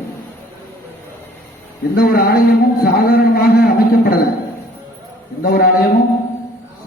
எந்த ஒரு ஆலயமும் சாதாரணமாக அமைக்கப்படல, எந்த ஒரு ஆலயமும்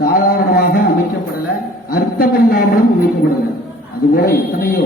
சாதாரணமாக அமைக்கப்படல, அர்த்தமில்லாமலும் அமைக்கப்படல. அதுபோல எத்தனையோ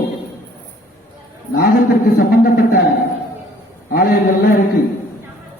நாகத்திற்கு சம்பந்தப்பட்ட ஆலயங்கள்லாம் இருக்கு.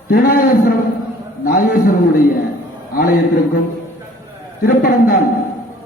திருநாகேஸ்வரம் நாகேஸ்வரனுடைய ஆலயத்திற்கும் திருப்பரந்தாள்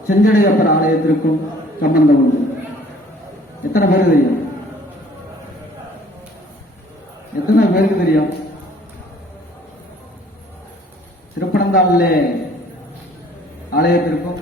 செஞ்சடையப்பர் ஆலயத்திற்கும் சம்பந்தம் உண்டு. எத்தனை பேருக்கு தெரியும்? எத்தனை பேருக்கு தெரியும்? திருப்பரந்தாளிலே ஆலயத்திற்கும்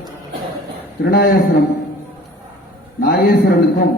திருநாகேஸ்வரம் நாகேஸ்வரனுக்கும்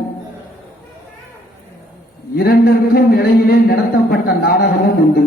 இரண்டிற்கும் இடையிலே நடத்தப்பட்ட நாடகமும் உண்டு.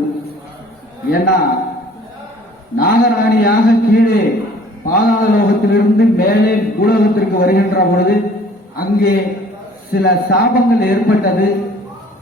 ஏன்னா நாகராணியாக கீழே பாதாள லோகத்திலிருந்து மேலே பூலோகத்திற்கு வருகின்ற பொழுது அங்கே சில சாபங்கள் ஏற்பட்டது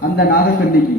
அந்த நாகக்கண்ணிக்கு.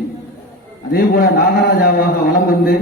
அதே போல நாகராஜாவாக வலம் வந்து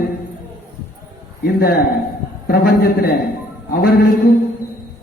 இந்த பிரபஞ்சத்தில் அவர்களுக்கும்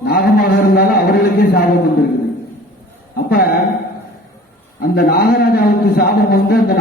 நாகமாக இருந்தாலும் அவர்களுக்கே சாபம் வந்திருக்குது. அப்ப அந்த நாகராஜாவுக்கு சாபம் வந்து அந்த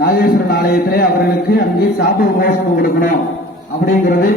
நாகேஸ்வரன் ஆலயத்திலே அவர்களுக்கு அங்கே சாப விமோசனம் கொடுக்கணும் அப்படிங்கிறது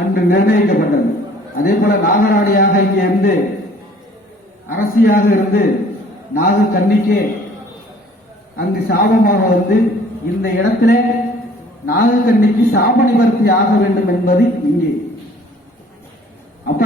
அன்று நிர்ணயிக்கப்பட்டது. அதே போல நாகராணியாக இங்கே இருந்து அரசியாக இருந்து நாகக்கன்னிக்கே அங்கு சாபமாக வந்து இந்த இடத்திலே நாகக்கன்னிக்கு சாப நிவர்த்தி ஆக வேண்டும் என்பது இங்கே. அப்ப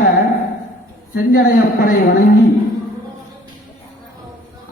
செஞ்சடையப்பரை வணங்கி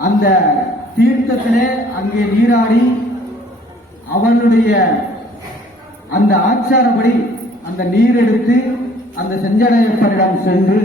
அந்த தீர்த்தத்திலே அங்கே நீராடி அவளுடைய அந்த ஆச்சாரப்படி அந்த நீர் எடுத்து அந்த செஞ்சடையப்பரிடம் சென்று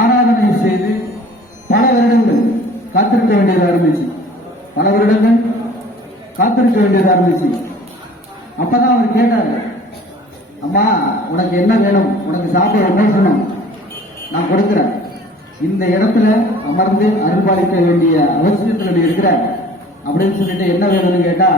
ஆராதனை செய்து பல வருடங்கள் காத்திருக்க வேண்டியதாக இருந்துச்சு. பல வருடங்கள் காத்திருக்க வேண்டியதாக இருந்துச்சு. அப்பதான் அவர் கேட்டார், அம்மா உனக்கு என்ன வேணும்? உனக்கு சாப்பிட விமோசனம் நான் கொடுக்கிறேன். இந்த இடத்துல அமர்ந்து அருள்பாலிக்க வேண்டிய அவசியத்தில் இருக்கிற அப்படின்னு சொல்லிட்டு என்ன வேணும்னு கேட்டா,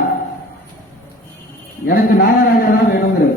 எனக்கு நாகராஜா தான் வேணுங்கிறது.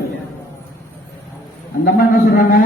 அந்த அம்மா என்ன சொல்றாங்க?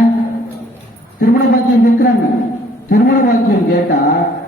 திருமண பாக்கியம் கேட்கிறாங்க. திருமண பாக்கியம் கேட்டா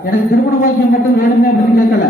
எனக்கு திருமண பாக்கியம் மட்டும் வேணுமே அப்படின்னு கேட்கல,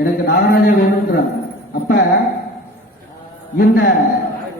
எனக்கு நாகராஜா வேணும்ன்றாங்க. அப்ப இந்த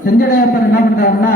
செஞ்சடையப்பர் என்ன பண்றாருன்னா,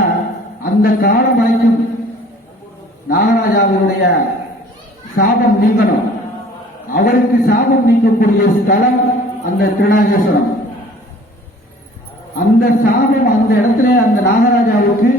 அந்த காலம் வரைக்கும் நாகராஜாவுடைய சாபம் நீங்கணும். அவருக்கு சாபம் நீக்கக்கூடிய ஸ்தலம் அந்த திருநாகேஸ்வரம். அந்த சாபம் அந்த இடத்துல அந்த நாகராஜாவுக்கு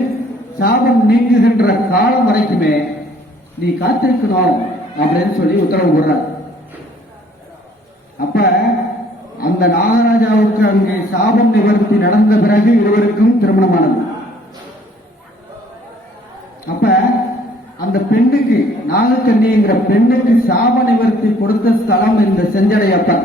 சாபம் நீங்குகின்ற காலம் வரைக்குமே நீ காத்திருக்கணும் அப்படின்னு சொல்லி உத்தரவு போடுறார். அப்ப அந்த நாகராஜாவுக்கு அங்கே சாபம் நிவர்த்தி நடந்த பிறகு இருவருக்கும் திருமணமானது. அப்ப அந்த பெண்ணுக்கு நாகக்கன்னிங்கிற பெண்ணுக்கு சாப நிவர்த்தி கொடுத்த ஸ்தலம் இந்த செஞ்சடையப்பர்.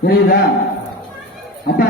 புரியுதா? அப்ப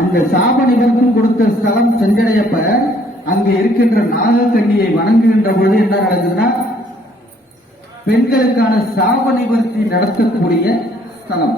அந்த சாப நிவர்த்தி கொடுத்த ஸ்தலம் செஞ்சடையப்பர். அங்கே இருக்கின்ற நாகக்கன்னியை வணங்குகின்ற பொழுது என்ன நடக்குதுன்னா, பெண்களுக்கான சாப நிவர்த்தி நடத்தக்கூடிய ஸ்தலம்.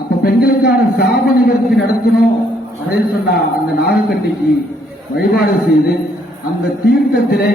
அப்ப பெண்களுக்கான சாப நிவர்த்தி நடத்தணும் அப்படின்னு சொன்னா அந்த நாகக்கன்னிக்கு வழிபாடு செய்து அந்த தீர்த்தத்திலே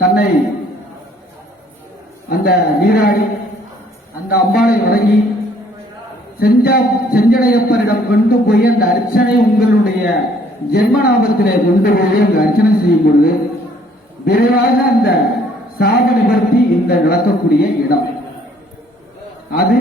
தன்னை அந்த நீராடி அந்த அம்பாளை வணங்கி செஞ்சடையப்பரிடம் கொண்டு போய் அந்த அர்ச்சனை உங்களுடைய ஜென்மநாபத்திலே கொண்டு போய் அந்த அர்ச்சனை செய்யும் பொழுது விரைவாக அந்த சாப நிவர்த்தி இந்த நடக்கக்கூடிய இடம். அது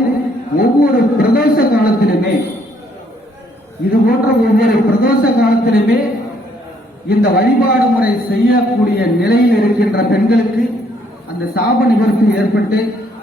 ஒவ்வொரு பிரதோஷ காலத்திலுமே, இது போன்ற ஒவ்வொரு பிரதோஷ காலத்திலுமே இந்த வழிபாடு முறை செய்யக்கூடிய நிலையில் இருக்கின்ற பெண்களுக்கு அந்த சாப நிவர்த்தி ஏற்பட்டு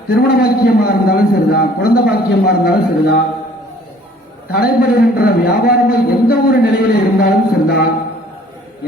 திருமண பாக்கியமா இருந்தாலும் சரிதான், குழந்தை பாக்கியமா இருந்தாலும் சரிதான், தடைபடுகின்ற வியாபாரங்கள் எந்த ஒரு நிலையில இருந்தாலும் சரிதான்,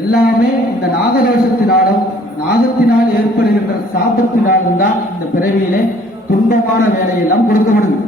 எல்லாமே இந்த நாகதோஷத்தினாலும் நாகத்தினால் ஏற்படுகின்ற சாபத்தினாலும் தான் இந்த பிறவியிலே துன்பமான வேலையெல்லாம் கொடுக்கப்படுது.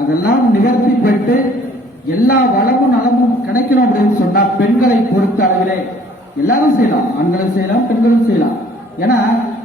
அதெல்லாம் நிவர்த்தி பெற்று எல்லா வளமும் நலமும் கிடைக்கணும் அப்படின்னு சொன்னா பெண்களை பொறுத்த அளவிலே எல்லாரும் செய்யலாம், ஆண்களும் செய்யலாம், பெண்களும் செய்யலாம். ஏன்னா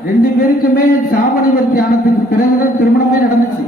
ரெண்டு பேருக்குமே சாப நிவர்த்தி ஆனதுக்கு பிறகுதான் திருமணமே நடந்துச்சு.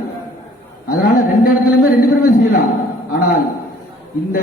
அதனால ரெண்டு இடத்துலயுமே ரெண்டு பேருமே செய்யலாம். ஆனால் இந்த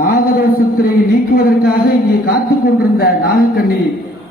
நாகதோஷத்தை நீக்குவதற்காக இங்கே காத்து கொண்டிருந்த நாகக்கண்ணி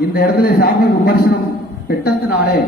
இந்த இடத்துல சாப விமர்சனம் பெற்றத்தினாலே,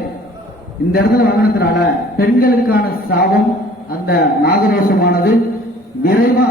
இந்த இடத்துல வாங்கினதுனால பெண்களுக்கான சாபம் அந்த நாகதோஷமானது விரைவா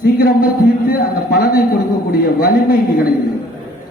சீக்கிரமா தீர்த்து அந்த பலனை கொடுக்கக்கூடிய வலிமை இங்கு கிடைக்கிறது.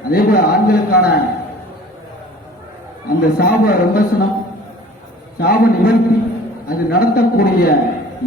அதே போல ஆண்களுக்கான அந்த சாப விமர்சனம் சாப நிவர்த்தி அது நடத்தக்கூடிய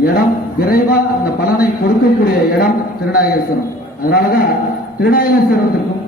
இடம் விரைவா அந்த பலனை கொடுக்கக்கூடிய இடம் திருநாகேஸ்வரம். அதனாலதான் திருநாகேஸ்வரத்துக்கும்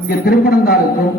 இங்க திருப்பனந்தாளுக்கும்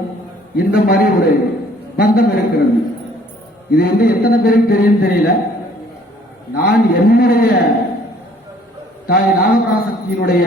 இந்த மாதிரி ஒரு பந்தம் இருக்கிறது. இது எத்தனை பேருக்கு தெரியும் தெரியல. நான் என்னுடைய தாய் நாகபராசக்தியினுடைய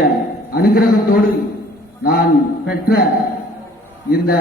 அனுகிரகத்தோடு நான் பெற்ற இந்த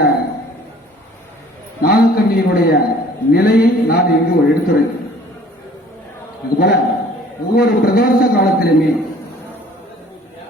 நாகக்கண்ணியினுடைய நிலையை நான் இங்கு எடுத்துரைத்தேன். அதுபோல ஒவ்வொரு பிரதோஷ காலத்திலுமே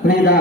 புரியுதா,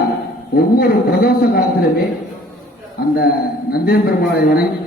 ஒவ்வொரு பிரதோஷ காலத்திலுமே அந்த நந்தியம்பெருமாளை வணங்கி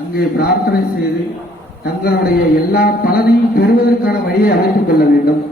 அங்கே பிரார்த்தனை செய்து தங்களுடைய எல்லா பலனையும் பெறுவதற்கான வழியை அமைத்துக் கொள்ள வேண்டும்.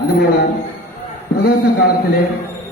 அதுபோல பிரதோஷ காலத்திலே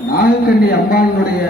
நாகக்கண்ணி அம்பாளுடைய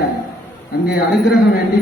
அங்கே அனுகிரகம் வேண்டி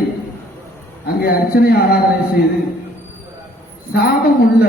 அங்கே அர்ச்சனை ஆராதனை செய்து சாபம் உள்ள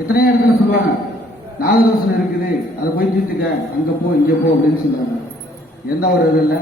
எத்தனையோ இடத்துல சொல்லுவாங்க, நாகதோஷம் இருக்குது, அதை போய் தீர்த்துக்க, அங்க போ இங்க போ அப்படின்னு சொல்றாங்க. எந்த ஒரு இது இல்லை.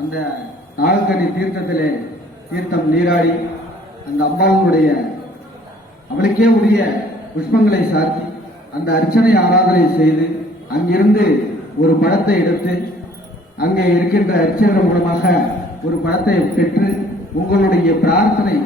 அந்த நாகக்கண்ணி தீர்த்தத்திலே தீர்த்தம் நீராடி அந்த அம்பாளுடைய அவளுக்கே உரிய புஷ்பங்களை சாத்தி அந்த அர்ச்சனை ஆராதனை செய்து அங்கிருந்து ஒரு பழத்தை எடுத்து அங்கே இருக்கின்ற அர்ச்சகர் மூலமாக ஒரு பழத்தை பெற்று உங்களுடைய பிரார்த்தனை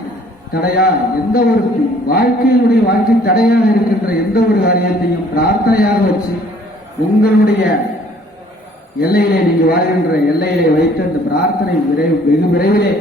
தடையா எந்த ஒரு வாழ்க்கை தடையாக இருக்கின்ற எந்த ஒரு காரியத்தையும் பிரார்த்தனையாக வச்சு உங்களுடைய எல்லையிலே நீங்க வாழ்கின்ற எல்லையிலே வைத்து அந்த பிரார்த்தனை வெகு விரைவிலே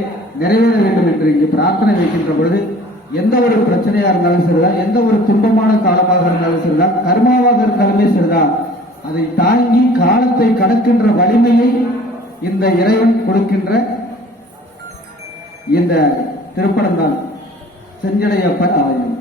நிறைவேற வேண்டும் என்று இங்கு பிரார்த்தனை வைக்கின்ற பொழுது எந்த ஒரு பிரச்சனையா இருந்தாலும் சரிதான், எந்த ஒரு துன்பமான காலமாக இருந்தாலும் சரிதான், கர்மாவாக இருந்தாலுமே சரிதான், அதை தாங்கி காலத்தை கடக்கின்ற வலிமையை இந்த இறைவன் கொடுக்கின்ற இந்த திருப்பனந்தாள் செஞ்சடையப்பர் ஆலயம்.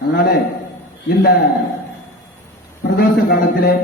அதனால இந்த பிரதோஷ காலத்திலே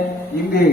இங்கு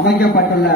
அமைக்கப்பட்டுள்ள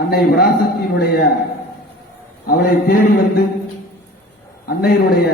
அன்னை பராசக்தியினுடைய அவளை தேடி வந்து அன்னையினுடைய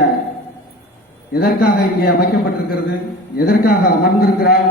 எதற்காக இங்கே அமைக்கப்பட்டிருக்கிறது, எதற்காக அமர்ந்திருக்கிறாள்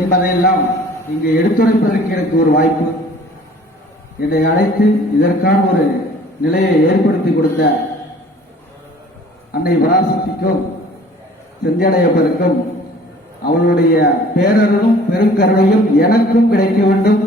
என்பதையெல்லாம் இங்கே எடுத்துரைப்பதற்கு எனக்கு ஒரு வாய்ப்பு, என்னை அழைத்து இதற்கான ஒரு நிலையை ஏற்படுத்தி கொடுத்த அன்னை பராசக்திக்கும் செஞ்சடையப்பருக்கும் அவளுடைய பேரருளும் பெருங்கருணையும் எனக்கும் கிடைக்க வேண்டும்.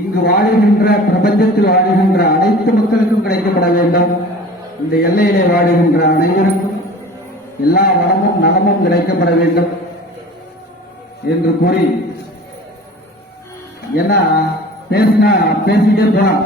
இங்கு வாழுகின்ற பிரபஞ்சத்தில் வாழுகின்ற அனைத்து மக்களுக்கும் கிடைக்கப்பட வேண்டும். இந்த எல்லையிலே வாழுகின்ற அனைவருக்கும் எல்லா வளமும் நலமும் கிடைக்கப்பட வேண்டும் என்று கூறி, என்ன பேசினா பேசிட்டே போலாம்,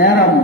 நேரம்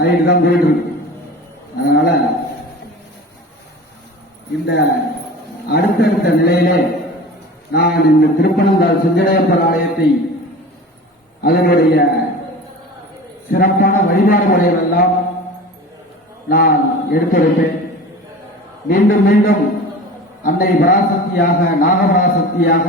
ஆகிட்டு தான் போயிட்டு இருக்கு. அதனால இந்த அடுத்தடுத்த நிலையிலே நான் இந்த திருப்பனந்தாள் செஞ்சடையப்பர் ஆலயத்தை அதனுடைய சிறப்பான வழிபாடு முறைகளெல்லாம் நான் எடுத்துரைப்பேன். மீண்டும் மீண்டும் அன்னை பராசக்தியாக நாகபராசக்தியாக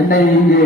என்னை இங்கு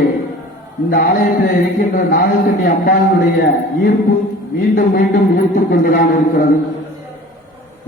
இந்த ஆலயத்தில் இருக்கின்ற நாகக்கண்ணி அம்பாளுடைய ஈர்ப்பு மீண்டும் மீண்டும் ஈர்த்துக் கொண்டுதான் இருக்கிறது.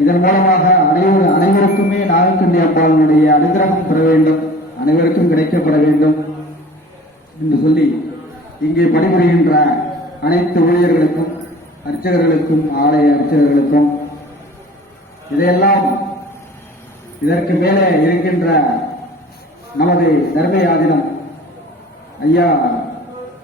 இதன் மூலமாக அனைவருக்குமே நாகக்கண்ணி அம்பாளுடைய அனுகிரகம் பெற வேண்டும், அனைவருக்கும் கிடைக்கப்பட வேண்டும் என்று சொல்லி இங்கே பணிபுரிகின்ற அனைத்து ஊழியர்களுக்கும் அர்ச்சகர்களுக்கும் ஆலய அர்ச்சகர்களுக்கும் இதையெல்லாம் இதற்கு மேலே இருக்கின்ற நமது தர்மயாதினம் ஐயா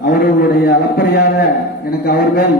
அவர்களுடைய அளப்பரியாத எனக்கு அவர்கள்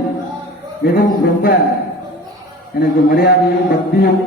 மிகவும் ரொம்ப எனக்கு மரியாதையும் பக்தியும்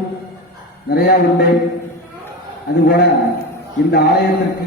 நிறைய உண்டு. அதுபோல இந்த ஆலயத்திற்கு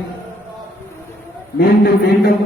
மீண்டும் மீண்டும்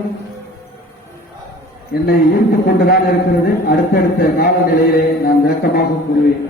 என்னை ஈர்த்துக் கொண்டுதான் இருக்கிறது. அடுத்தடுத்த காலநிலையிலே நான் விளக்கமாக கூறுவேன்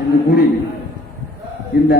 என்று கூறி இந்த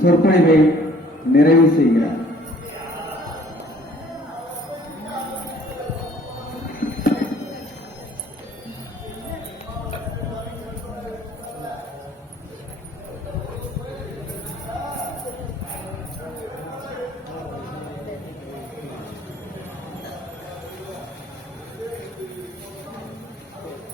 சொற்பொழிவை நிறைவு செய்கிறார்.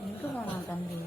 எங்கே போனான் தம்பி?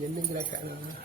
என்னங்கிற காரணம்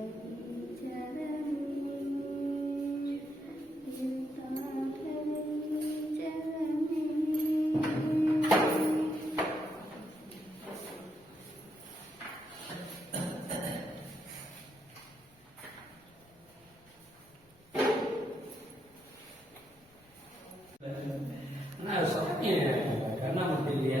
கண்ணாமூர்த்தி இல்லையா?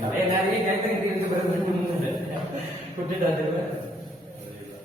கதையை நிறைய கேட்கறதுக்கு இருக்கு பிறகு விட்டுட்டாரு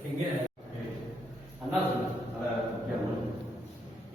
இங்க அண்ணா சொன்ன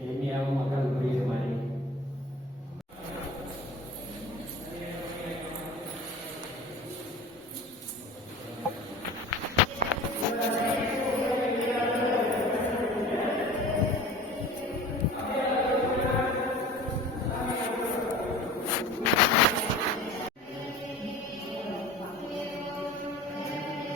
எளிமையாகவும் மக்களுக்கு புரியுற மாதிரி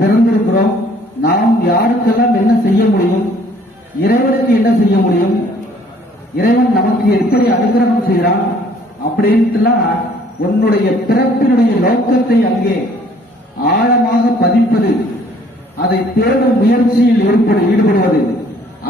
பிறந்திருக்கிறோம், நாம் யாருக்கெல்லாம் என்ன செய்ய முடியும், இறைவனுக்கு என்ன செய்ய முடியும், இறைவன் நமக்கு எப்படி அனுகிரகம் செய்கிறான் அப்படின்ட்டுலாம் உன்னுடைய பிறப்பினுடைய நோக்கத்தை அங்கே ஆழமாக பதிப்பது, அதை தேடும் முயற்சியில் ஈடுபடுவது,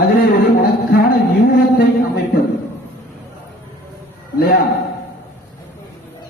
அதிலே ஒரு உனக்கான யூகத்தை அமைப்பது இல்லையா?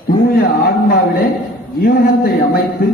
தூய ஆன்மாவிலே யூகத்தை அமைத்து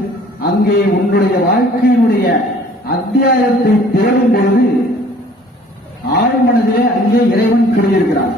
அங்கே உன்னுடைய வாழ்க்கையினுடைய அத்தியாயத்தை தேடும் பொழுது ஆழ்மனதிலே அங்கே இறைவன் குடியிருக்கிறான்.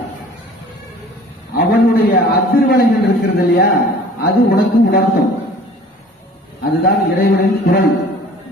அவனுடைய அதிர்வலைகள் இருக்கிறது இல்லையா, அது உனக்கு உணர்த்தும். அதுதான் இறைவனின் குரல்,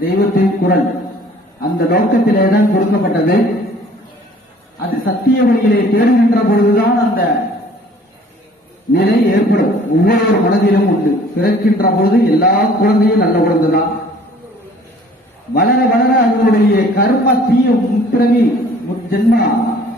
தெய்வத்தின் குரல். அந்த நோக்கத்திலே தான் கொடுக்கப்பட்டது. அது சத்திய வழியிலே தேடுகின்ற பொழுதுதான் அந்த நிலை ஏற்படும். ஒவ்வொரு மனதிலும் உண்டு. பிறக்கின்ற பொழுது எல்லா குழந்தையும் நல்ல குழந்தைதான். வளர வளர அதனுடைய கர்ம தீய முற்பிறவி முற்ஜென்மா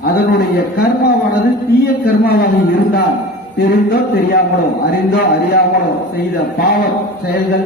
அதனுடைய கர்மாவானது தீய கர்மாவாக இருந்தால், தெரிந்தோ தெரியாமலோ அறிந்தோ அறியாமலோ செய்த பாவ செயல்கள்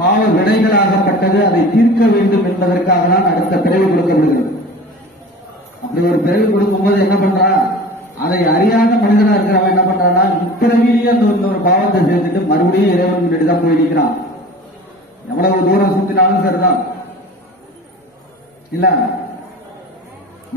பாவ வினைகளாகப்பட்டது, அதை தீர்க்க வேண்டும் என்பதற்காக தான் அடுத்த பிறவி கொடுக்கப்படுகிறது. அப்படி ஒரு பிறவி கொடுக்கும்போது என்ன பண்றா, அதை அறியாத மனிதனா இருக்கிறவன் என்ன பண்றான்னா, இப்பிறவிலேயே அந்த ஒரு பாவத்தை சேர்த்துட்டு மறுபடியும் இறைவன் முன்னாடி தான் போய் நிற்கிறான். எவ்வளவு தூரம் சுத்தினாலும் சரிதான் இல்ல,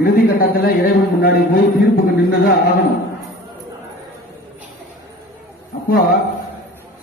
இறுதி கட்டத்தில் இறைவன் முன்னாடி போய் தீர்ப்புக்கு நின்றுதான் ஆகணும். அப்போ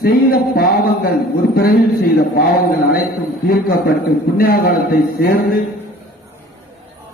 செய்த பாவங்கள், ஒரு பிறவியில் செய்த பாவங்கள் அனைத்தும் தீர்க்கப்பட்டு புண்ணிய காலத்தை சேர்ந்து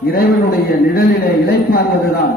இறைவனுடைய நிழலிலே இளைப்பார்வதுதான்.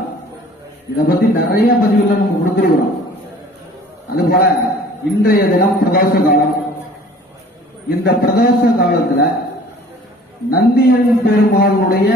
இதை பத்தி நிறைய பதிவுகள் நம்ம கொடுத்துருக்கிறோம். அதுபோல இன்றைய தினம் பிரதோஷ காலம். இந்த பிரதோஷ காலத்துல நந்தியன் பெருமாளுடைய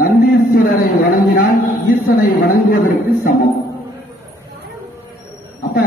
நந்தீஸ்வரரை வணங்கினால் ஈசனை வணங்குவதற்கு சமம். அப்ப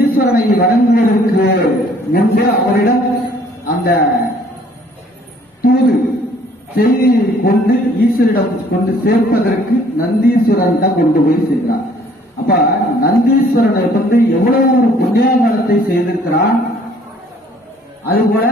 ஈஸ்வரனை வணங்குவதற்கு முன்பு அவரிடம் அந்த தூது செய்தியை கொண்டு ஈஸ்வரிடம் கொண்டு சேர்ப்பதற்கு நந்தீஸ்வரன் தான் கொண்டு போய் சேர்க்கிறான். அப்ப நந்தீஸ்வரனை வந்து எவ்வளவு ஒரு புண்ணியகாலத்தை செய்திருக்கிறான். அதுபோல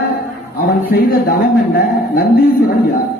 அவன் செய்த தவம் என்ன, நந்தீஸ்வரன் யார்?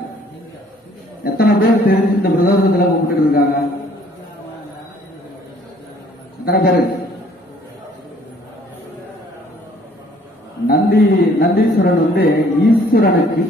எத்தனை பேர் தெரிஞ்சு இந்த பிரதோஷத்துல கும்பிட்டு இருக்காங்க? எத்தனை பேர்? நந்தீஸ்வரன் வந்து ஈஸ்வரனுக்கு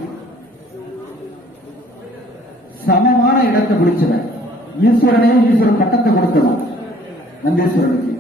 சமமான இடத்தை பிடிச்சவன். ஈஸ்வரனே ஈஸ்வரன் பட்டத்தை கொடுத்தவன் நந்தீஸ்வரனுக்கு.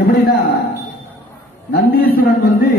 எப்படின்னா, நந்தீஸ்வரன் வந்து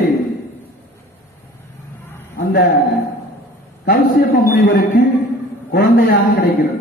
அந்த கௌசியப்ப முனிவருக்கு குழந்தையாக கிடைக்கிறது.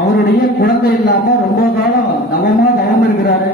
அவருடைய குழந்தை இல்லாம ரொம்ப காலம் தவம் இருக்கிறாரு.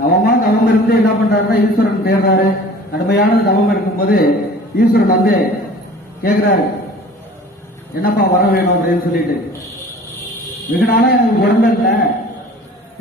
தவம் இருந்து என்ன பண்றாருன்னா ஈஸ்வரன் தேடுறாரு. கடுமையான தவம் இருக்கும்போது ஈஸ்வரன் வந்து கேட்கிறாரு, என்னப்பா வர வேணும் அப்படின்னு சொல்லிட்டு. வெகு நாளா எனக்கு குழந்தை இல்லை,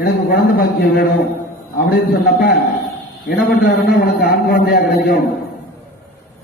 எனக்கு குழந்தை பாக்கியம் வேணும் அப்படின்னு சொன்னப்ப என்ன பண்றாருன்னா, உனக்கு ஆண் குழந்தையா கிடைக்கும்,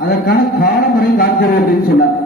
அதற்கான காலம் வரையும் காத்திரு அப்படின்னு சொன்னார்.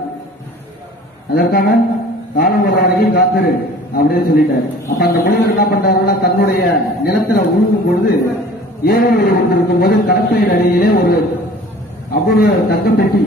அதற்கான காலம் வர வரைக்கும் காத்திரு அப்படின்னு சொல்லிட்டாரு. அப்ப அந்த முனிவர் என்ன பண்றாருன்னா, தன்னுடைய நிலத்துல உழுகும் பொழுது ஏரோடு கொண்டிருக்கும் போது கடற்கரை அடியிலே ஒரு அபூர்வ தங்கம் பெட்டி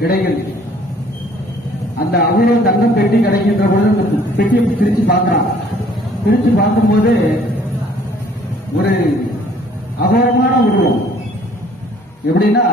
கிடைக்கிறது. அந்த அவ்வளவு தங்கம் பெட்டி கிடைக்கின்ற பொழுது அந்த பெட்டியை பிரிச்சு பார்க்கிறான். பிரிச்சு பார்க்கும்போது ஒரு அகோரமான உருவம். எப்படின்னா,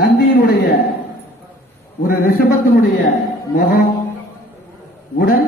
நந்தியினுடைய ஒரு ரிஷபத்தினுடைய முகம், உடல்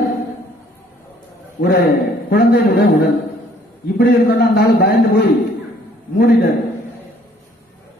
ஒரு குழந்தையினுடைய உடல். இப்படி இருக்கணும். அந்த ஆள் பயந்து போய் மூடிட்டாரு.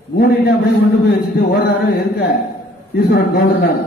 மூடிட்டு அப்படியே கொண்டு போய் வச்சுட்டு ஓடுறாரு. எதுக்க ஈஸ்வரன் தோன்றினார்.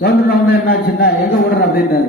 தோன்றினவன என்ன ஆச்சுன்னா, எங்க ஓடுற அப்படின்ட்டாரு.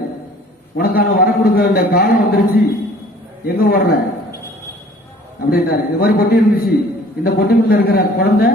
உனக்கான வரம் கொடுக்க வேண்டிய காலம் வந்துருச்சு, எங்க ஓடுற அப்படின்ட்டாரு. இது மாதிரி பொட்டி இருந்துச்சு. இந்த பொட்டிக்குள்ள இருக்கிற குழந்தை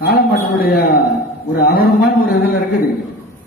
காலமாட்டனுடைய ஒரு அகரமான ஒரு இதுல இருக்குது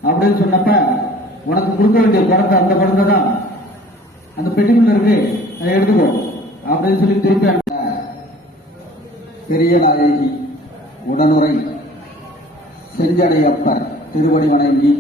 அப்படின்னு சொன்னப்ப, உனக்கு கொடுக்க வேண்டிய குழந்தை அந்த குழந்தை தான் அந்த பெட்டிக்குள்ள இருக்கு, அதை எடுத்துக்கோ அப்படின்னு சொல்லி திருப்பி பெரிய நாயகி உடனுரை செஞ்சடையப்பர் திருவடி வணங்கி,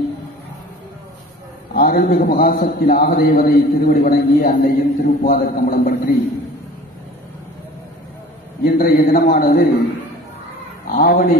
அருள்மிகு மகாசக்தி நாகதேவரை திருவடி வணங்கி, அன்னையின் திருப்பாதர் கமலம் பற்றி இன்றைய தினமானது ஆவணி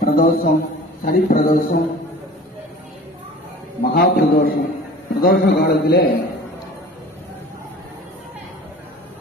பிரதோஷம், சனி பிரதோஷம், மகா பிரதோஷம். பிரதோஷ காலத்திலே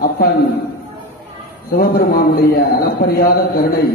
அப்பன் சிவபெருமானுடைய அளப்பரியாத கருணை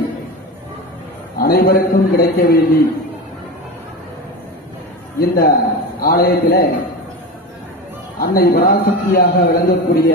அனைவருக்கும் கிடைக்க வேண்டி இந்த ஆலயத்திலே அன்னை பராசக்தியாக விளங்கக்கூடிய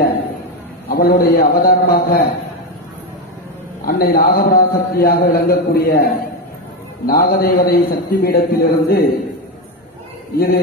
அவளுடைய அவதாரமாக அன்னை நாகபராசக்தியாக விளங்கக்கூடிய நாகதேவதை சக்தி பீடத்திலிருந்து இது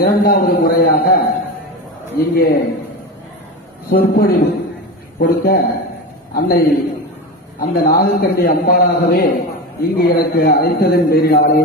இரண்டாவது முறையாக இங்கே சொற்பொழிவு கொடுக்க அன்னை அந்த நாகக்கண்ணி அம்பாளாகவே இங்கு எனக்கு அழைத்ததன் பேரினாலே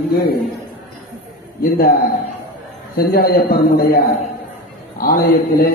இங்கு இந்த செஞ்சடையப்பனுடைய ஆலயத்திலே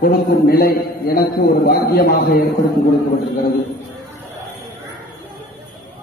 கொடுக்கும் நிலை எனக்கு ஒரு பாக்கியமாக ஏற்படுத்தி கொடுக்கப்பட்டிருக்கிறது.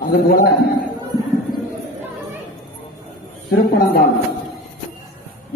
அதுபோல திருப்பனந்தாள்,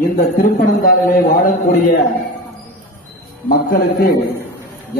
இந்த திருப்பனந்தாளிலே வாழக்கூடிய மக்களுக்கு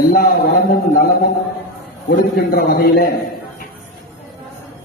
எல்லா வளமும் நலமும் கொடுக்கின்ற வகையிலே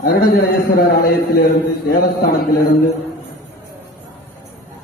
அருணஜலேஸ்வரர் ஆலயத்திலிருந்து, தேவஸ்தானத்திலிருந்து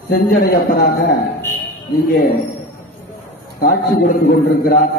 செஞ்சடையப்பராக இங்கே காட்சி கொடுத்து கொண்டிருக்கிறார்.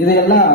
இதையெல்லாம்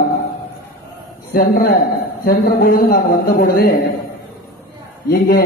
சென்ற பொழுது நான் வந்த பொழுதே இங்கே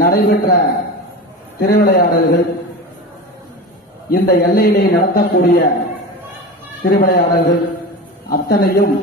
நடைபெற்ற திருவிளையாடல்கள், இந்த எல்லையிலே நடத்தக்கூடிய திருவிளையாடல்கள் அத்தனையும்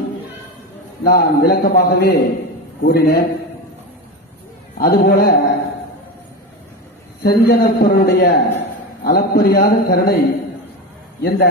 நான் விளக்கமாகவே கூறினேன். அதுபோல செஞ்சடையப்பருடைய அளப்பரியாத கருணை இந்த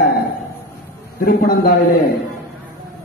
திருப்பனந்தாளிலே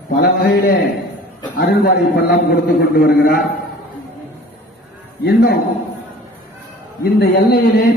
பல வகையிலே அருள்வாய்ப்பெல்லாம் கொடுத்துக் கொண்டு வருகிறார். இன்னும் இந்த எல்லையிலே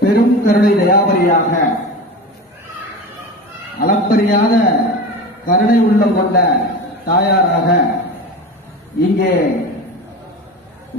பெரும் கருணை தயாபரியாக அளப்பரியாத கருணை உள்ளம் கொண்ட தாயாராக இங்கே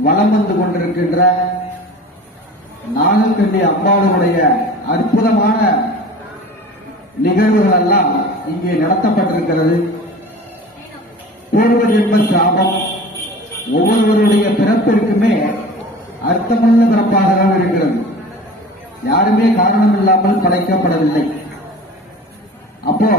வலம் வந்து கொண்டிருக்கின்ற நாகக்கண்ணி அம்பாளுடைய அற்புதமான நிகழ்வுகள் எல்லாம் இங்கே நடத்தப்பட்டிருக்கிறது. பூர்வ ஜென்ம சாபம் ஒவ்வொருவருடைய பிறப்பிற்குமே அர்த்தமுள்ள பிறப்பாக தான் இருக்கிறது. யாருமே காரணம் இல்லாமல் படைக்கப்படவில்லை. அப்போ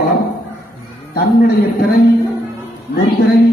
தன்னுடைய பிறவி, முற்பிறவி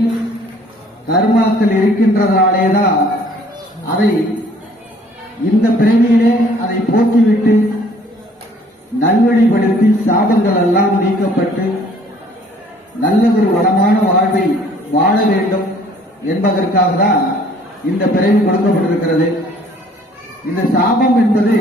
கர்மாக்கள் இருக்கின்றதாலேதான் அதை இந்த பிறவியிலே அதை போக்கிவிட்டு நல்வழிப்படுத்தி சாபங்கள் எல்லாம் நீக்கப்பட்டு நல்லதொரு வளமான வாழ்வை வாழ வேண்டும் என்பதற்காக தான் இந்த பிறவி கொடுக்கப்பட்டிருக்கிறது. இந்த சாபம் என்பது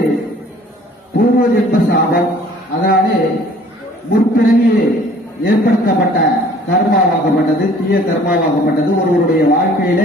பூர்வ ஜென்ம சாபம். அதனாலே முற்பிறவியே ஏற்படுத்தப்பட்ட கர்மாவாகப்பட்டது, தீய கர்மாவாகப்பட்டது. ஒருவருடைய வாழ்க்கையில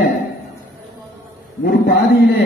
முற்பாதியிலே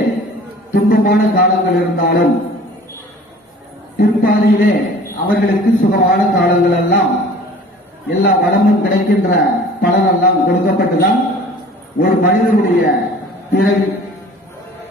துன்பமான காலங்கள் இருந்தாலும் பிற்பாதியிலே அவர்களுக்கு சுகமான காலங்கள் எல்லாம் எல்லா வளமும் கிடைக்கின்ற பலனெல்லாம் கொடுக்கப்பட்டுதான் ஒரு மனிதனுடைய பிறவி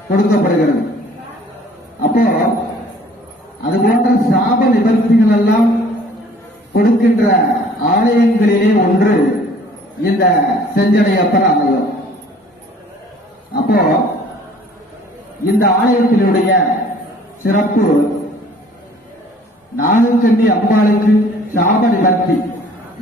கொடுக்கப்படுகிறது. அப்போ அதுபோன்ற சாப நிவர்த்திகள் எல்லாம் கொடுக்கின்ற ஆலயங்களிலே ஒன்று இந்த செஞ்சடையப்பர் ஆலயம். அப்போ இந்த ஆலயத்தினுடைய சிறப்பு நாகக்கண்ணி அம்பாளுக்கு சாப நிவர்த்தி,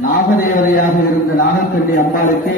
நாகதேவதையாக இருந்த நாகக்கண்ணி அம்பாளுக்கு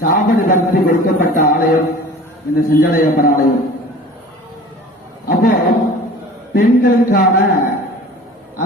சாப நிவர்த்தி கொடுக்கப்பட்ட ஆலயம் இந்த செஞ்சடையப்பர் ஆலயம். அப்போ பெண்களுக்கான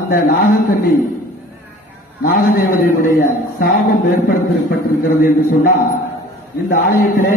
அந்த நாகக்கண்ணி நாகதேவதையுடைய சாபம் ஏற்படுத்தப்பட்டிருக்கிறது என்று சொன்னால், இந்த ஆலயத்திலே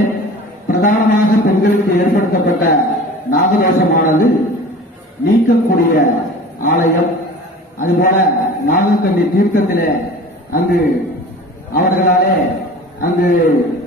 பிரதானமாக பெண்களுக்கு ஏற்படுத்தப்பட்ட நாகதோஷமானது நீக்கக்கூடிய ஆலயம். அதுபோல நாகக்கண்ணி தீர்த்தத்திலே அங்கு அவர்களாலே அங்கு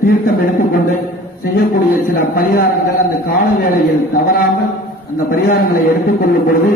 தீர்த்தம் எடுத்துக்கொண்டு செய்யக்கூடிய சில பரிகாரங்கள் அந்த கால வேளையில் தவறாமல் அந்த பரிகாரங்களை எடுத்துக்கொள்ளும் பொழுது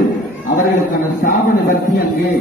அவர்களுக்கான சாப நிவர்த்தி அங்கே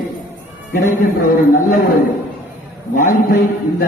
கிடைக்கின்ற ஒரு நல்ல ஒரு வாய்ப்பை இந்த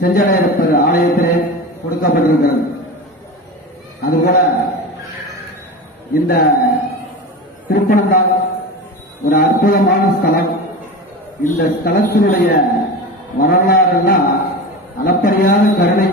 செஞ்சடையப்பர் ஆலயத்திலே கொடுக்கப்பட்டிருக்கிறது. அதுபோல இந்த திருப்பனந்தாள் ஒரு அற்புதமான ஸ்தலம். இந்த ஸ்தலத்தினுடைய வரலாறெல்லாம் அளப்பறியாத கருணை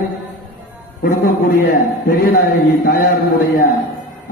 கொடுக்கக்கூடிய பெரிய நாயகி தாயாரினுடைய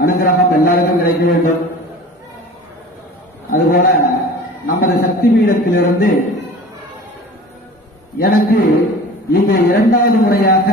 அனுகிரகம் எல்லாருக்கும் கிடைக்க வேண்டும். அதுபோல நமது சக்தி பீடத்திலிருந்து எனக்கு இங்க இரண்டாவது முறையாக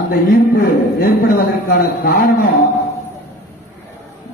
அந்த ஈர்ப்பு ஏற்படுவதற்கான காரணம்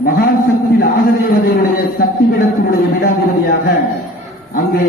மகாசக்தி நாகதேவதையுடைய சக்தி பீடத்தினுடைய பீடாதிபதியாக அங்கே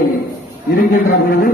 இருக்கின்ற பொழுது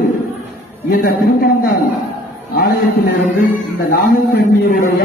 இந்த திருப்பனந்தாள் ஆலயத்திலிருந்து இந்த நாகக்கண்ணியருடைய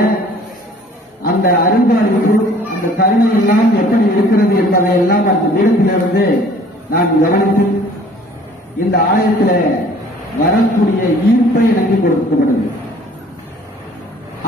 அந்த அருள்பாலிப்பு அந்த கருணை எல்லாம் எப்படி இருக்கிறது என்பதை எல்லாம் அந்த பீடத்திலிருந்து நான் கவனித்து இந்த ஆலயத்தில் வரக்கூடிய ஈர்ப்பை எனக்கு கொடுக்கப்பட்டது.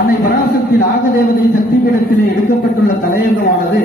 அன்னை பராசக்தி நாகதேவதை சக்தி பீடத்திலே எடுக்கப்பட்டுள்ள தலையங்கமானது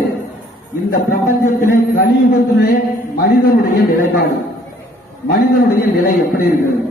இந்த பிரபஞ்சத்திலே கலியுகத்திலே மனிதனுடைய நிலைப்பாடு, மனிதனுடைய நிலை எப்படி இருக்கிறது,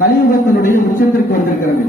கலியுகத்தினுடைய உச்சத்திற்கு வந்திருக்கிறது.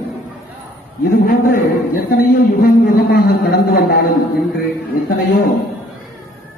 இது போன்று எத்தனையோ யுகமாக கடந்து வந்தாலும் இன்று எத்தனையோ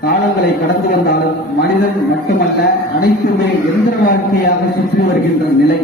காலங்களை கடந்து வந்தாலும் மனிதன் மட்டுமல்ல அனைத்துமே எந்திர வாழ்க்கையாக சுற்றி வருகின்ற நிலை.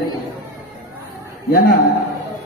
ஏன்னா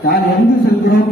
தான் எங்கு செல்கிறோம்,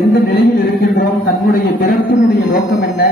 எந்த நிலையில் இருக்கின்றோம், தன்னுடைய பிறப்பினுடைய நோக்கம் என்ன,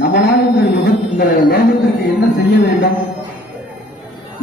நம்மளால் இந்த லோகத்திற்கு என்ன செய்ய வேண்டும்,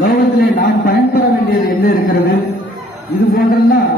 லோகத்திலே நாம் பயன்பெற வேண்டியது என்ன இருக்கிறது, இது போன்றெல்லாம்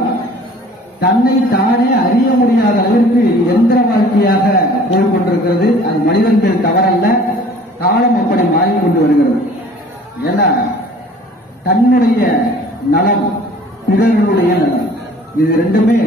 தன்னை தானே அறிய முடியாத அளவிற்கு எந்திர வாழ்க்கையாக போய்கொண்டிருக்கிறது. அது மனிதன்கள் தவறல்ல, காலம் அப்படி மாறிக்கொண்டு வருகிறது. ஏன்னா தன்னுடைய நலம் பிறர்களுடைய நலம் இது ரெண்டுமே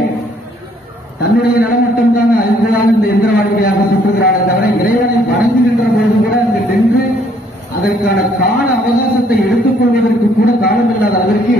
தன்னுடைய நலம் மட்டும்தான் அறிந்ததால் இந்த எந்திர வாழ்க்கையாக சுற்றுகிறாரே தவிர இறைவனை வணங்குகின்ற பொழுது கூட அங்கு நின்று அதற்கான கால அவகாசத்தை எடுத்துக் கொள்வதற்கு கூட காலம் இல்லாத அளவிற்கு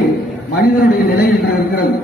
மனிதனுடைய நிலை என்று இருக்கிறது.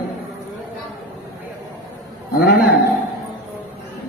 அதனால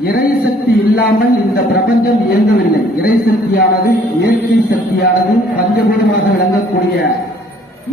இறை சக்தி இல்லாமல் இந்த பிரபஞ்சம் இயங்கவில்லை. இறை சக்தியானது இயற்கை சக்தியானது பஞ்சபூதமாக விளங்கக்கூடிய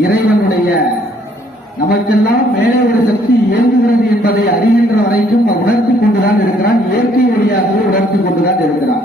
இறைவனுடைய நமக்கெல்லாம் மேலே ஒரு சக்தி இயங்குகிறது என்பதை அறிகின்ற வரைக்கும் உணர்த்திக் கொண்டுதான் இருக்கிறான். இயற்கை வழியாகவே உணர்த்திக் கொண்டுதான் இருக்கிறான்.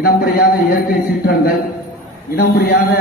இனம் புரியாத இயற்கை சீற்றங்கள், இனம் புரியாத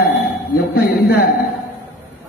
எப்ப எந்த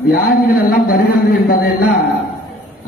வியாதிகள் எல்லாம் வருகிறது என்பதையெல்லாம்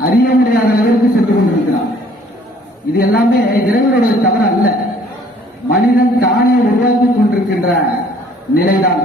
அறிய முடியாத அளவிற்கு சென்று கொண்டிருக்கிறான். இது எல்லாமே இறைவனுடைய தவறு அல்ல, மனிதன் தானே உருவாக்கி கொண்டிருக்கின்ற நிலைதான்.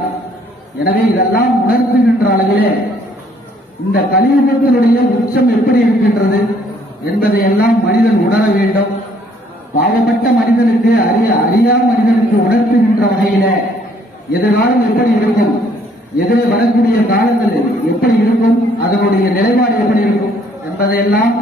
எனவே இதெல்லாம் உணர்த்துகின்ற அளவிலே இந்த கலியுகத்தினுடைய உச்சம் எப்படி இருக்கின்றது என்பதை எல்லாம் மனிதன் உணர வேண்டும். பாவப்பட்ட மனிதனுக்கு அறியா மனிதனுக்கு உணர்த்துகின்ற வகையில எதிர்காலம் எப்படி இருக்கும், எதிரே வரக்கூடிய காலங்கள் எப்படி இருக்கும், அதனுடைய நிலைப்பாடு எப்படி இருக்கும் என்பதையெல்லாம்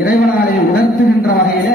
இறைவனாலே உணர்த்துகின்ற வகையில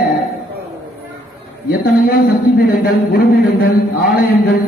எத்தனையோ சக்தி பீடங்கள், குருபீடங்கள், ஆலயங்கள்,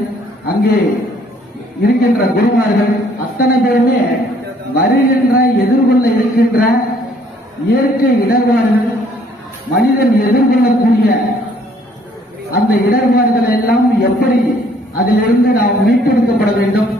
அங்கே இருக்கின்ற குருமார்கள் அத்தனை பேருமே வருகின்ற எதிர்கொள்ள இருக்கின்ற இயற்கை இடர்பாடுகள், மனிதன் எதிர்கொள்ளக்கூடிய அந்த இடர்பாடுகள் எல்லாம் எப்படி அதிலிருந்து நாம் மீட்டெடுக்கப்பட வேண்டும்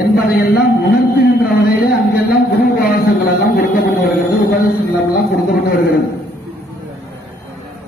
என்பதையெல்லாம் உணர்த்துகின்ற வகையிலே அங்கெல்லாம் குரு உபவாசங்கள் எல்லாம் கொடுக்கப்பட்டு வருகிறது, உபதேசங்கள் எல்லாம் கொடுக்கப்பட்டு வருகிறது.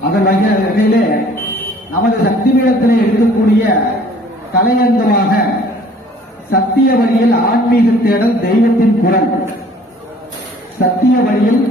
அதன் வகையிலே நமது சக்தி பீடத்திலே இருக்கக்கூடிய தலையங்கமாக சத்திய வழியில் ஆன்மீக தேடல் தெய்வத்தின் குரல், சத்திய வழியில்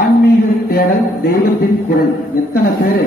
ஆன்மீக தேடல் தெய்வத்தின் குரல். எத்தனை பேரு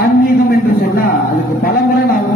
ஆன்மீகம் என்று சொன்னா அதுக்கு பல முறை நான்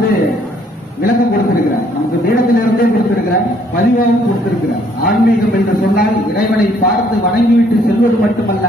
விளக்கம் கொடுத்திருக்கிறேன், நமக்கு பீடத்திலிருந்தே கொடுத்திருக்கிறேன், பதிவாகவும் கொடுத்திருக்கிறேன். ஆன்மீகம் என்று சொன்னால் இறைவனை பார்த்து வணங்கிவிட்டு செல்வது மட்டுமல்ல,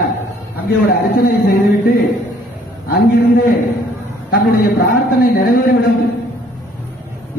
அங்கே ஒரு அர்ச்சனை செய்துவிட்டு அங்கிருந்து தன்னுடைய பிரார்த்தனை நிறைவேறிவிடும்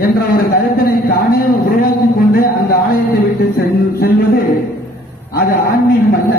என்ற ஒரு கருத்தினை தானே உருவாக்கிக் கொண்டு அந்த ஆலயத்தை விட்டு செல்வது அது ஆன்மீகம் அல்ல.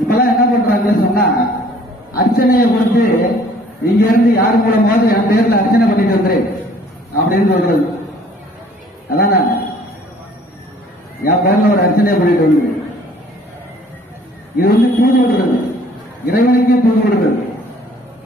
இப்பெல்லாம் என்ன பண்றாங்கன்னு சொன்னா அர்ச்சனையை கொடுத்து இங்க இருந்து யாரு மூலமாவது என் பேர்ல அர்ச்சனை பண்ணிட்டு வந்துரு அப்படின்னு சொல்றது. அதான என் பேர்ல ஒரு அர்ச்சனை பண்ணிட்டு வந்து இது தூது விடுறது, இறைவனுக்கே தூது விடுறது.